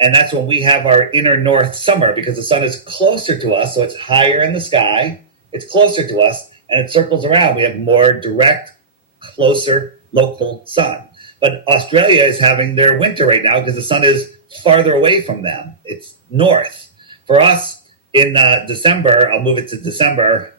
and that's when we have our inner north summer because the sun is closer to us, so it's higher in the sky, it's closer to us, and it circles around. We have more direct, closer local sun. But Australia is having their winter right now because the sun is farther away from them. It's north. For us, in December, I'll move it to December.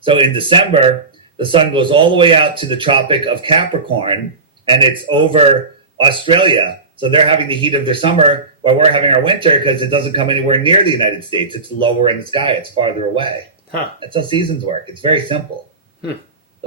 So in December, the sun goes all the way out to the Tropic of Capricorn, and it's over Australia. So they're having the heat of their summer while we're having our winter because it doesn't come anywhere near the United States. It's lower in the sky. It's farther away. Huh. That's how seasons work. It's very simple. The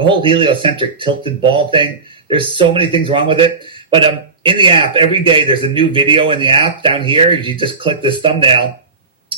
whole heliocentric tilted ball thing, there's so many things wrong with it. But in the app, every day there's a new video in the app down here. If you just click this thumbnail,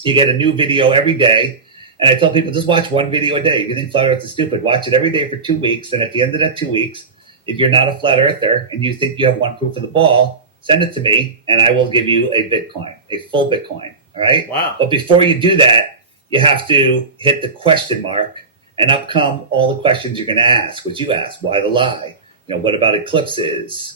you get a new video every day. And I tell people, just watch one video a day. If you think flat earth is stupid, watch it every day for 2 weeks. And at the end of that 2 weeks, if you're not a flat earther and you think you have one proof of the ball, send it to me and I will give you a Bitcoin, a full Bitcoin. All right? Wow. But before you do that, you have to hit the question mark, and up come all the questions you're going to ask, which you ask. Why the lie? What about eclipses?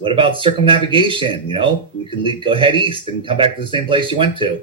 What about circumnavigation? We can go head east and come back to the same place you went to.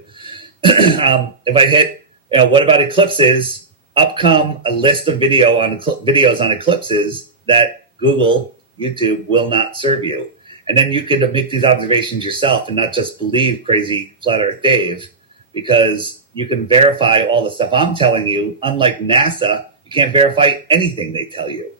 If I hit, what about eclipses? Up come a list of videos on eclipses that Google, YouTube will not serve you. And then you can make these observations yourself and not just believe crazy Flat Earth Dave, because you can verify all the stuff I'm telling you. Unlike NASA, you can't verify anything they tell you.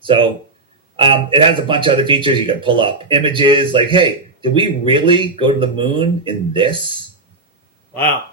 So it has a bunch of other features. You can pull up images like, hey, did we really go to the moon in this? Wow.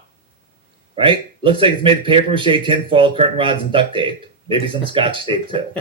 Right? Looks like it's made of paper mache, tin foil, curtain rods, and duct tape. Maybe some scotch tape too.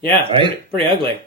Yeah, right? Pretty ugly.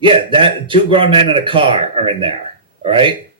Yeah, that 2 grown men in a car are in there. All right?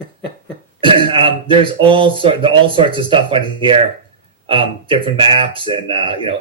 There's all sorts of stuff on here, different maps, and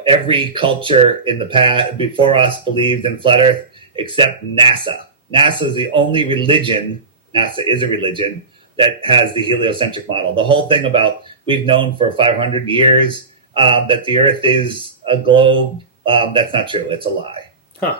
every culture in the past before us believed in flat Earth except NASA. NASA is the only religion. NASA is a religion that has the heliocentric model. The whole thing about we've known for 500 years that the Earth is a globe. That's not true. It's a lie. Huh.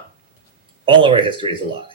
All of our history is a lie.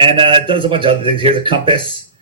And it does a bunch of other things. Here's a compass.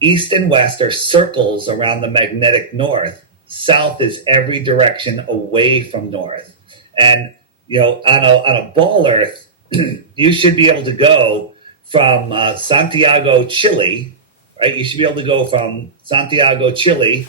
East and west are circles around the magnetic north. South is every direction away from north. And on a ball Earth, you should be able to go from Santiago, Chile, right? You should be able to go from Santiago, Chile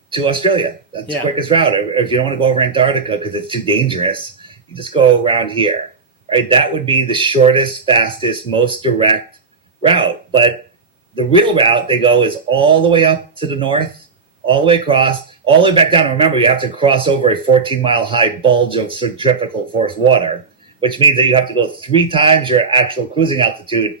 to Australia. That's the quickest route. If you don't want to go over Antarctica because it's too dangerous, you just go around here, right? That would be the shortest, fastest, most direct route. But the real route they go is all the way up to the north, all the way across, all the way back down. And remember, you have to cross over a 14-mile high bulge of centrifugal force water, which means that you have to go 3 times your actual cruising altitude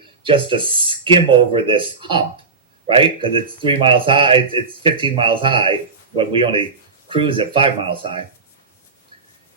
just to skim over this hump, right? Because it's 3 miles high, it's 15 miles high, when we only cruise at 5 miles high.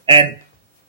And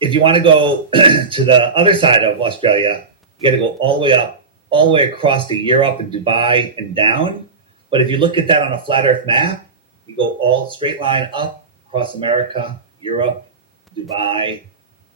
if you want to go to the other side of Australia, you got to go all the way up, all the way across to Europe and Dubai and down. But if you look at that on a flat Earth map, you go all straight line up across America, Europe, Dubai,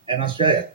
and Australia.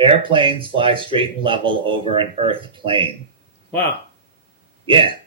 Airplanes fly straight and level over an Earth plane. Wow. Yeah.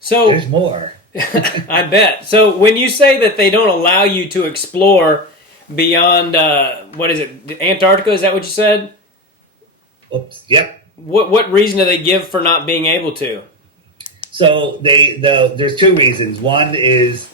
So there's more. I bet. So when you say that they don't allow you to explore beyond, what is it, Antarctica, is that what you said? Oops. Yep. What reason do they give for not being able to? So there's 2 reasons. One is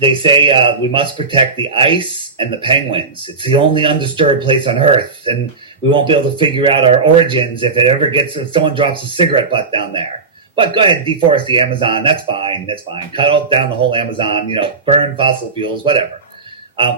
they say we must protect the ice and the penguins. It's the only undisturbed place on Earth. And We won't be able to figure out our origins if someone drops a cigarette butt down there. But go ahead, deforest the Amazon. That's fine. That's fine. Cut out down the whole Amazon. Burn fossil fuels, whatever.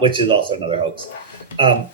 Which is also another hoax. And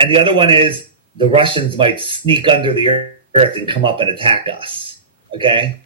the other one is the Russians might sneak under the earth and come up and attack us. Okay?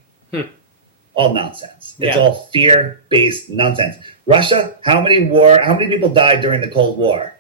All nonsense. It's all fear-based nonsense. Russia, how many people died during the Cold War?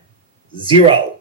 Zero.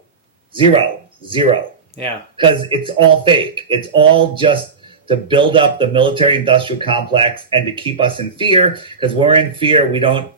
Yeah. Because it's all fake. It's all just to build up the military-industrial complex and to keep us in fear. Because we're in fear, we don't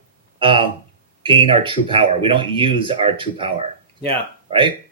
gain our true power. We don't use our true power. Yeah. Right?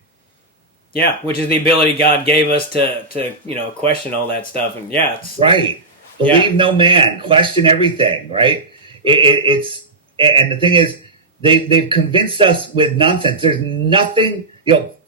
Yeah, which is the ability God gave us to question all that stuff. And it's right. Believe no man. Question everything. Right? It's and the thing is, they've convinced us with nonsense. There's nothing.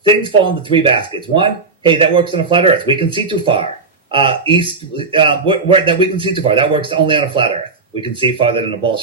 Things fall into three baskets. One, hey, that works on a flat Earth. We can see too far. That we can see too far. That works only on a flat Earth. We can see farther than a ball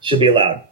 should be allowed.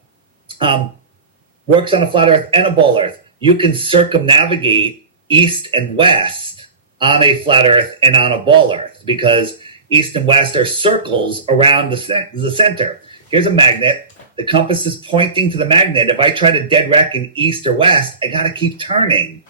Works on a flat Earth and a ball Earth. You can circumnavigate east and west on a flat Earth and on a ball Earth because east and west are circles around the center. Here's a magnet. The compass is pointing to the magnet. If I try to dead reckoning east or west, I got to keep turning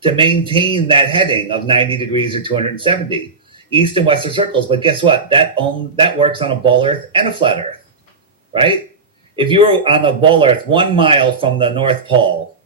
to maintain that heading of 90 degrees or 270. East and west are circles, but guess what? That works on a ball Earth and a flat Earth, right? If you were on a ball Earth 1 mile from the North Pole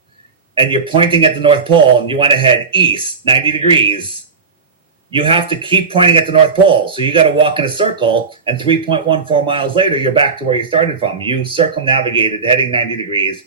and you're pointing at the North Pole and you want to head east 90 degrees, you have to keep pointing at the North Pole. So you got to walk in a circle, and 3.14 miles later, you're back to where you started from. You circumnavigated heading 90 degrees.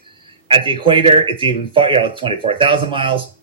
At the equator, it's even far, it's 24,000 miles.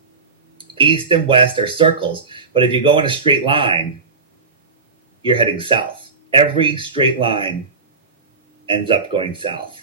East and west are circles. But if you go in a straight line, you're heading south. Every straight line ends up going south.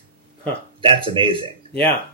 That's amazing. Yeah.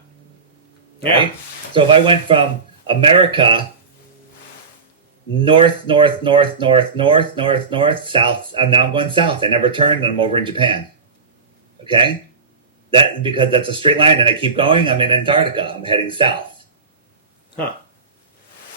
Right? So if I went from America north, south, and now I'm going south. I never turned, and I'm over in Japan. Okay? Because that's a straight line, and I keep going, I'm in Antarctica. I'm heading south.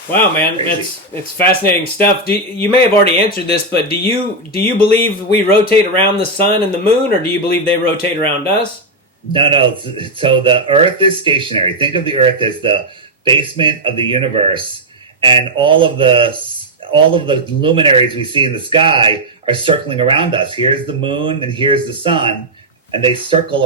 Wow, man, Crazy. it's fascinating stuff. You may have already answered this, but do you believe we rotate around the sun and the moon, or do you believe they rotate around us? No. So the Earth is stationary. Think of the Earth as the basement of the universe, and all of the luminaries we see in the sky are circling around us. Here's the moon, and here's the sun, and they circle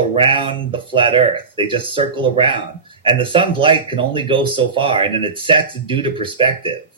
around the flat Earth. They just circle around. And the sun's light can only go so far, and then it sets due to perspective,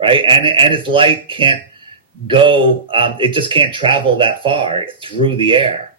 right? And its light can't go, it just can't travel that far through the air.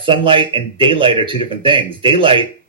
Sunlight and daylight are two different things. Daylight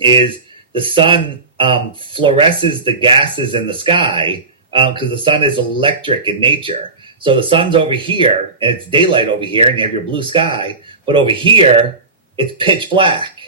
is the sun fluoresces the gases in the sky because the sun is electric in nature. So the sun's over here, and it's daylight over here, and you have your blue sky. But over here, it's pitch black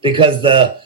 because the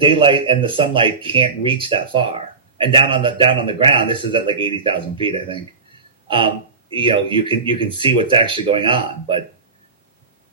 daylight and the sunlight can't reach that far. And down on the ground, this is at like 80,000 feet, I think. You can see what's actually going on, but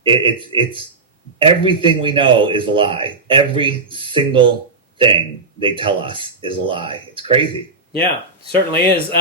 it's everything we know is a lie. Every single thing they tell us is a lie. It's crazy. Yeah, certainly is.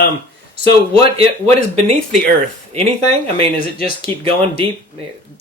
So what is beneath the earth? Anything? I mean, does it just keep going deep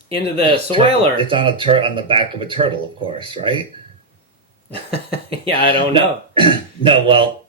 into the soil, or it's on on the back of a turtle, of course, right? Yeah, I don't know. No, well,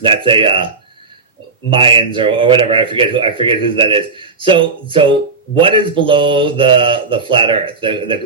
that's a Mayans or whatever. I forget who that is. So what is below the flat Earth?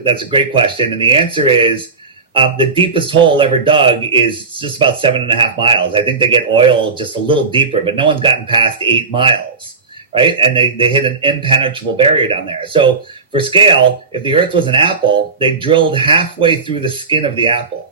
That's a great question, and the answer is the deepest hole ever dug is just about 7.5 miles. I think they get oil just a little deeper, but no one's gotten past 8 miles, right? And they hit an impenetrable barrier down there. So for scale, if the Earth was an apple, they drilled halfway through the skin of the apple.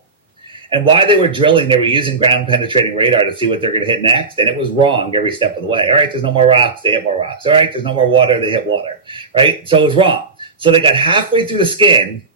And while they were drilling, they were using ground-penetrating radar to see what they're going to hit next, and it was wrong every step of the way. All right, there's no more rocks, they hit more rocks. All right, there's no more water, they hit water, right? So it was wrong. So they got halfway through the skin,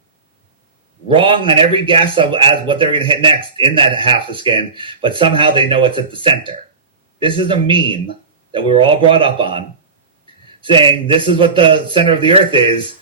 wrong on every guess of as what they're going to hit next in that half the skin, but somehow they know it's at the center. This is a meme that we were all brought up on, saying this is what the center of the Earth is,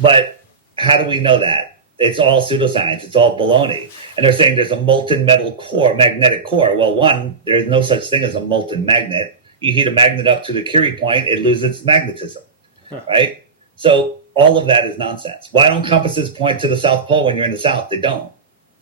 but how do we know that? it's all pseudoscience. It's all baloney. And they're saying there's a molten metal core, magnetic core. Well, one, there's no such thing as a molten magnet. You heat a magnet up to the Curie point, it loses its magnetism, right? So all of that is nonsense. Why don't compasses point to the South Pole when you're in the South? They don't.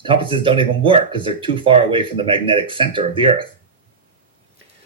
Compasses don't even work because they're too far away from the magnetic center of the Earth.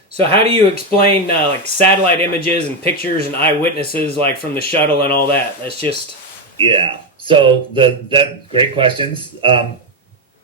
So how do you explain like satellite images and pictures and eyewitnesses like from the shuttle and all that? That's just... Yeah. So that great questions.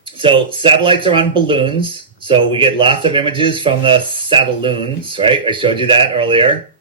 So satellites are on balloons. So we get lots of images from the satelloons, right? I showed you that earlier.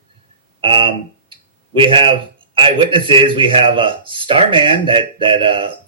We have eyewitnesses. We have a Starman that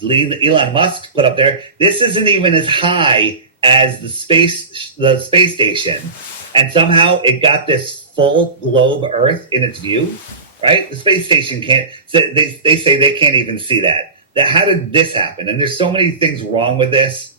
Elon Musk put up there. This isn't even as high as the space station, and somehow it got this full globe Earth in its view. Right? The space station can't. They say they can't even see that. How did this happen? And there's so many things wrong with this.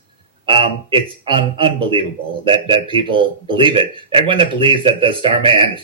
It's unbelievable that people believe it. Everyone that believes that the Starman,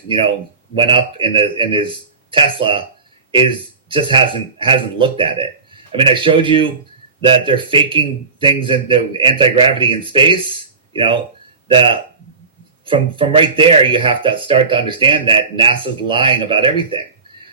went up in his Tesla just hasn't looked at it. I mean, I showed you that they're faking things in the anti-gravity in space. From right there, you have to start to understand that NASA's lying about everything.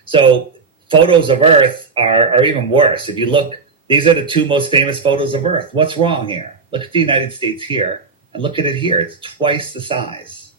So photos of Earth are even worse. If you look, these are the two most famous photos of Earth. What's wrong here? Look at the United States here, and look at it here. It's twice the size,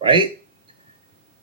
right?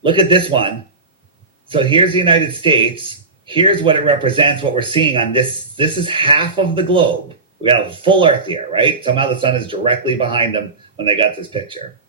Look at this one. So here's the United States. Here's what it represents, what we're seeing on this. This is half of the globe. We got a full Earth here, right? Somehow the sun is directly behind them when they got this picture.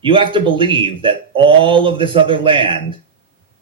You have to believe that all of this other land,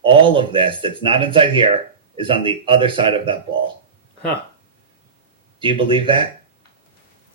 all of this that's not inside here, is on the other side of that ball. Huh. Do you believe that?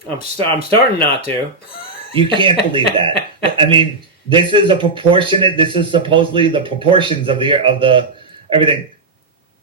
I'm starting not to. You can't believe that. I mean, this is this is supposedly the proportions of the everything.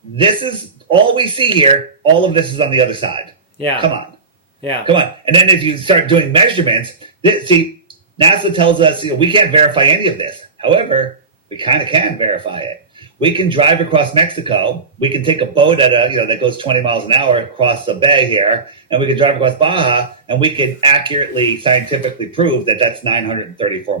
This is all we see here. All of this is on the other side. Yeah. Come on. Yeah. Come on. And then if you start doing measurements, NASA tells us we can't verify any of this. However, we kind of can verify it. We can drive across Mexico. We can take a boat that goes 20 miles an hour across the bay here, and we can drive across Baja, and we can accurately, scientifically prove that that's 934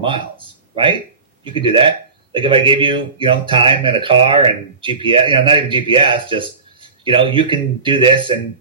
miles, right? You could do that. Like if I gave you, time and a car and GPS, not even GPS, just, you can do this and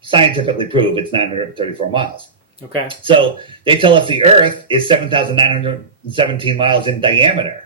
scientifically prove it's 934 miles. Okay. So they tell us the Earth is 7,917 miles in diameter.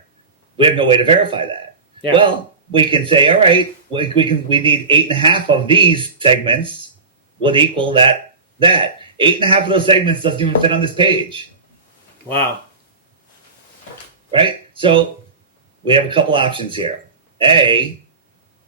We have no way to verify that. Yeah. Well, we can say, all right, we need 8.5 of these segments would equal that. 8.5 of those segments doesn't even fit on this page. Wow. Right? So we have a couple options here. A,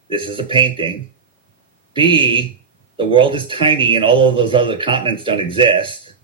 this is a painting. B, the world is tiny and all of those other continents don't exist.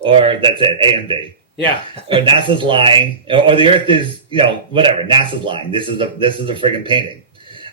Or that's it, A and B. Yeah. Or NASA's lying, or the Earth is, whatever. NASA's lying. This is a friggin' painting.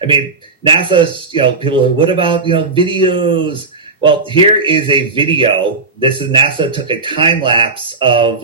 I mean, NASA's, people. What about videos? Well, here is a video. This is NASA took a time lapse of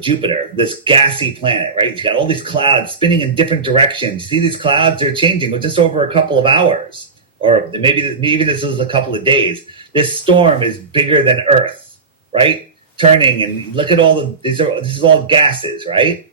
Jupiter, this gassy planet. Right? You got all these clouds spinning in different directions. See these clouds are changing with just over a couple of hours, or maybe this is a couple of days. This storm is bigger than Earth, right? Turning, and look at this is all gases, right?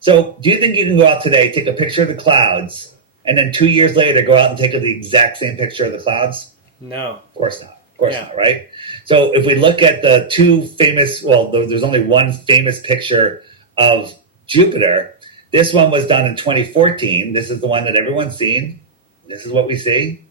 So do you think you can go out today, take a picture of the clouds, and then 2 years later go out and take the exact same picture of the clouds? No. Of course not. Of course not, right? So if we look at the two famous, there's only one famous picture of Jupiter. This one was done in 2014. This is the one that everyone's seen. This is what we see.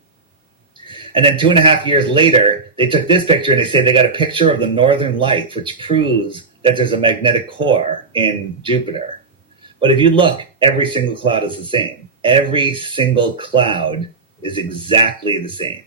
And then 2.5 years later, they took this picture and they say they got a picture of the northern lights, which proves that there's a magnetic core in Jupiter. But if you look, every single cloud is the same. Every single cloud is exactly the same.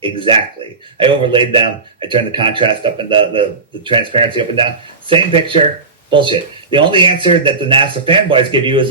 Exactly. I overlaid them. I turned the contrast up and the transparency up and down. Same picture. Bullshit. The only answer that the NASA fanboys give you is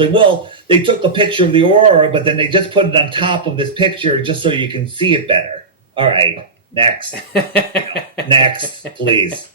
they took a picture of the aurora, but then they just put it on top of this picture just so you can see it better. All right, next. Next, please.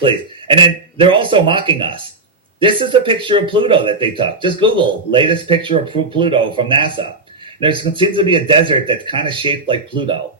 And then they're also mocking us. This is a picture of Pluto that they took. Just Google latest picture of Pluto from NASA. There seems to be a desert that's kind of shaped like Pluto.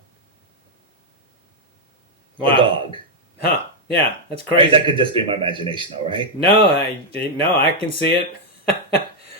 Wow. The dog. Huh. Yeah, that's Right? crazy. That could just be my imagination, though, right? No, I can see it.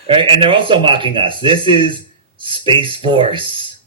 Right? And they're also mocking us. This is Space Force.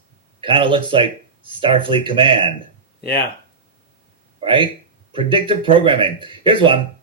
Kind of looks like Starfleet Command. Yeah. Right? Predictive programming. Here's one.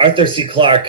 Arthur C. Clarke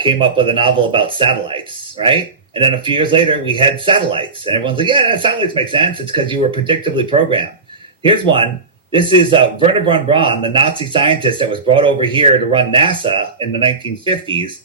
came up with a novel about satellites, right? And then a few years later, we had satellites. And everyone's like, yeah, satellites make sense. It's because you were predictably programmed. Here's one. This is Werner von Braun, the Nazi scientist that was brought over here to run NASA in the 1950s,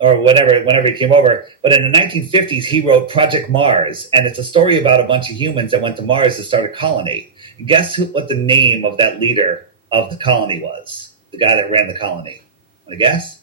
or whenever he came over. But in the 1950s, he wrote Project Mars. And it's a story about a bunch of humans that went to Mars to start a colony. Guess what the name of that leader of the colony was? The guy that ran the colony. Want to guess?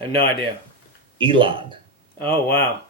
I have no idea. Elon. Oh, wow.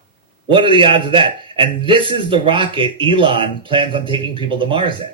What are the odds of that? And this is the rocket Elon plans on taking people to Mars in.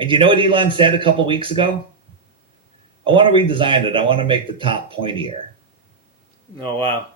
And you know what Elon said a couple weeks ago? I want to redesign it. I want to make the top pointier. Oh, wow.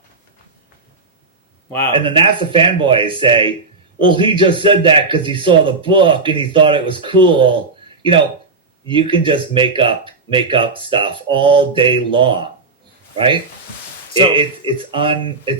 Wow. And the NASA fanboys say, well, he just said that because he saw the book and he thought it was cool. You can just make up stuff all day long, right? So it's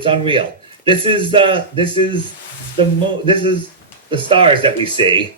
unreal. This is the stars that we see,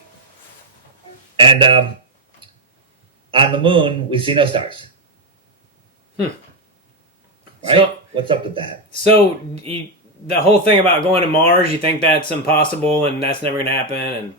and on the moon we see no stars. Right? So, what's up with that? So the whole thing about going to Mars, you think that's impossible and that's never going to happen? And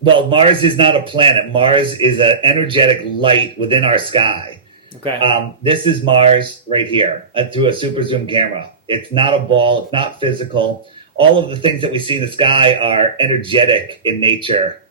well, Mars is not a planet. Mars is an energetic light within our sky. Okay. This is Mars right here through a super zoom camera. It's not a ball. It's not physical. All of the things that we see in the sky are energetic in nature.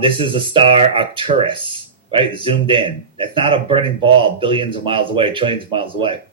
This is a star, Arcturus, right? Zoomed in. That's not a burning ball billions of miles away, trillions of miles away.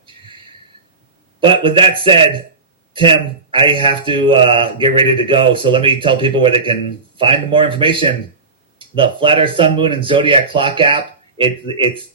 But with that said, Tim, I have to get ready to go. So let me tell people where they can find more information. The Flat Earth, Sun, Moon, and Zodiac Clock app. It's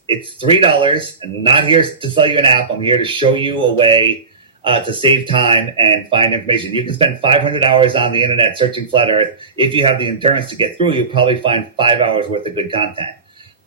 $3. I'm not here to sell you an app. I'm here to show you a way to save time and find information. You can spend 500 hours on the internet searching Flat Earth. If you have the endurance to get through, you'll probably find 5 hours worth of good content.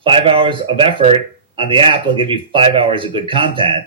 5 hours of effort on the app will give you 5 hours of good content.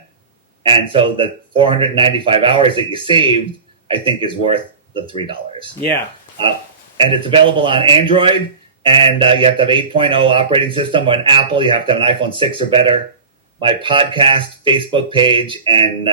And so the 495 hours that you saved, I think, is worth the $3. Yeah. And it's available on Android, and you have to have 8.0 operating system. On Apple, you have to have an iPhone 6 or better. My podcast, Facebook page, and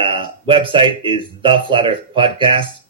website is The Flat Earth Podcast.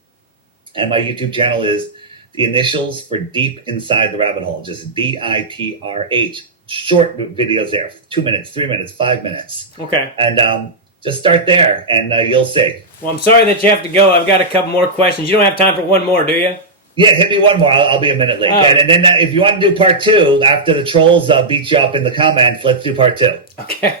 And my YouTube channel is the initials for Deep Inside the Rabbit Hole, just DITRH. Short videos there, 2 minutes, 3 minutes, 5 minutes. Okay. And just start there, and you'll see. Well, I'm sorry that you have to go. I've got a couple more questions. You don't have time for one more, do you? Yeah, hit me one more. I'll be a minute late. And then if you want to do part two, after the trolls beat you up in the comments, let's do part two. Okay.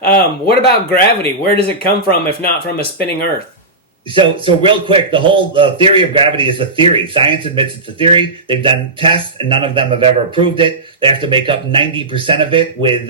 What about gravity? Where does it come from if not from a spinning Earth? So real quick, the whole theory of gravity is a theory. Science admits it's a theory. They've done tests, and none of them have ever proved it. They have to make up 90% of it with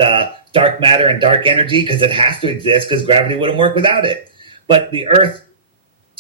dark matter and dark energy because it has to exist because gravity wouldn't work without it. But the Earth,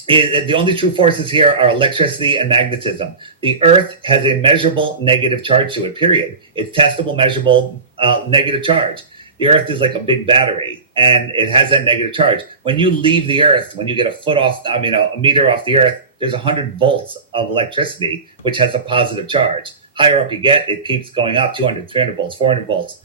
the only true forces here are electricity and magnetism. The Earth has a measurable negative charge to it, period. It's testable, measurable negative charge. The Earth is like a big battery, and it has that negative charge. When you leave the Earth, when you get a meter off the Earth, there's 100 volts of electricity, which has a positive charge. Higher up you get, it keeps going up, 200, 300 volts, 400 volts.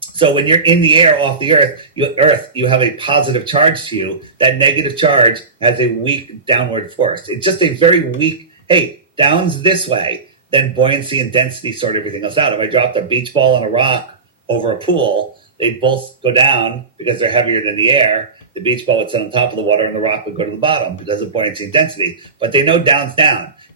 So when you're in the air off the Earth, you have a positive charge to you. That negative charge has a weak downward force. It's just a very weak, hey, down's this way, then buoyancy and density sort everything else out. If I dropped a beach ball and a rock over a pool, they both go down because they're heavier than the air. The beach ball would sit on top of the water and the rock would go to the bottom because of buoyancy and density. But they know down's down.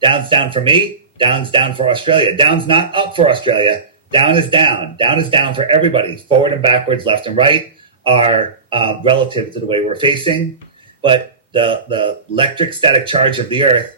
Down's down for me. Down's down for Australia. Down's not up for Australia. Down is down. Down is down for everybody. Forward and backwards, left and right are relative to the way we're facing. But the electric static charge of the Earth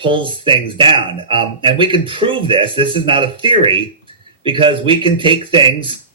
pulls things down. And we can prove this. This is not a theory, because we can take things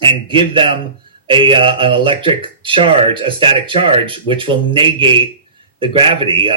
and give them an electric charge, a static charge, which will negate the gravity.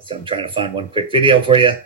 So I'm trying to find one quick video for you.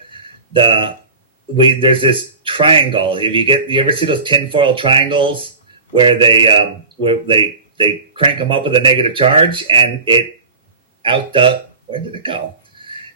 There's this triangle. If you ever see those tinfoil triangles where they crank them up with a negative charge and where did it go?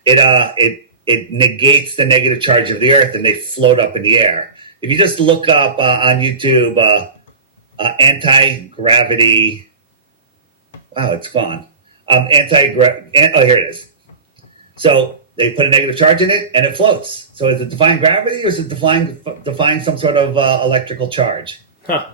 It negates the negative charge of the Earth and they float up in the air. If you just look up on YouTube, anti-gravity, wow, it's gone. Oh, here it is. So they put a negative charge in it and it floats. So is it defying gravity or is it defying some sort of electrical charge? Huh.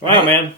Wow, man.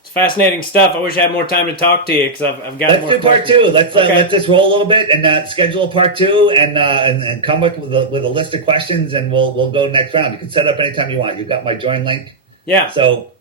It's fascinating stuff. I wish I had more time to talk to you because I've got more. Let's do part two. Let's let this roll a little bit and schedule a part two and come up with a list of questions and we'll go next round. You can set up anytime you want. You've got my join link. Yeah. So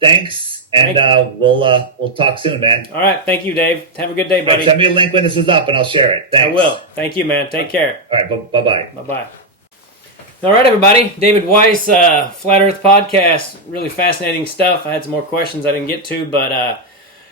thanks, and we'll talk soon, man. All right. Thank you, Dave. Have a good day, buddy. Right, send me a link when this is up, and I'll share it. Thanks. I will. Thank you, man. Take care. All right. Bye-bye. Bye-bye. All right, everybody. David Weiss, Flat Earth Podcast. Really fascinating stuff. I had some more questions I didn't get to, but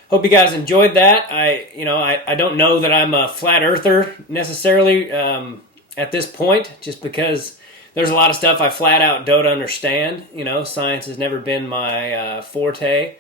hope you guys enjoyed that. I don't know that I'm a flat earther necessarily at this point, just because there's a lot of stuff I flat out don't understand. Science has never been my forte.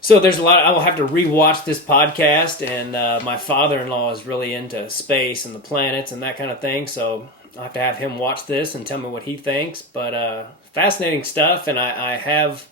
So there's a lot. I will have to rewatch this podcast, and my father-in-law is really into space and the planets and that kind of thing. So I'll have to have him watch this and tell me what he thinks. But fascinating stuff, and I have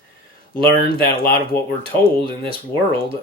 learned that a lot of what we're told in this world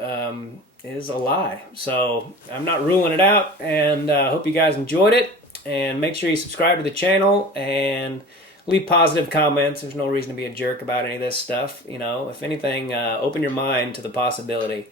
is a lie. So I'm not ruling it out, and I hope you guys enjoyed it. And make sure you subscribe to the channel and leave positive comments. There's no reason to be a jerk about any of this stuff. If anything, open your mind to the possibility.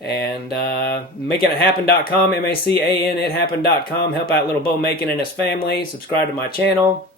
And makeithappen.com, M-A-C-A-N, ithappen.com. Help out little Bo Macon and his family. Subscribe to my channel.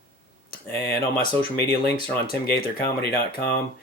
And all my social media links are on timgaithercomedy.com.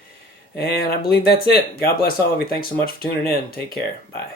And I believe that's it. God bless all of you. Thanks so much for tuning in. Take care. Bye.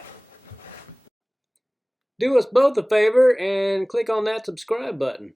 Do us both a favor and click on that subscribe button.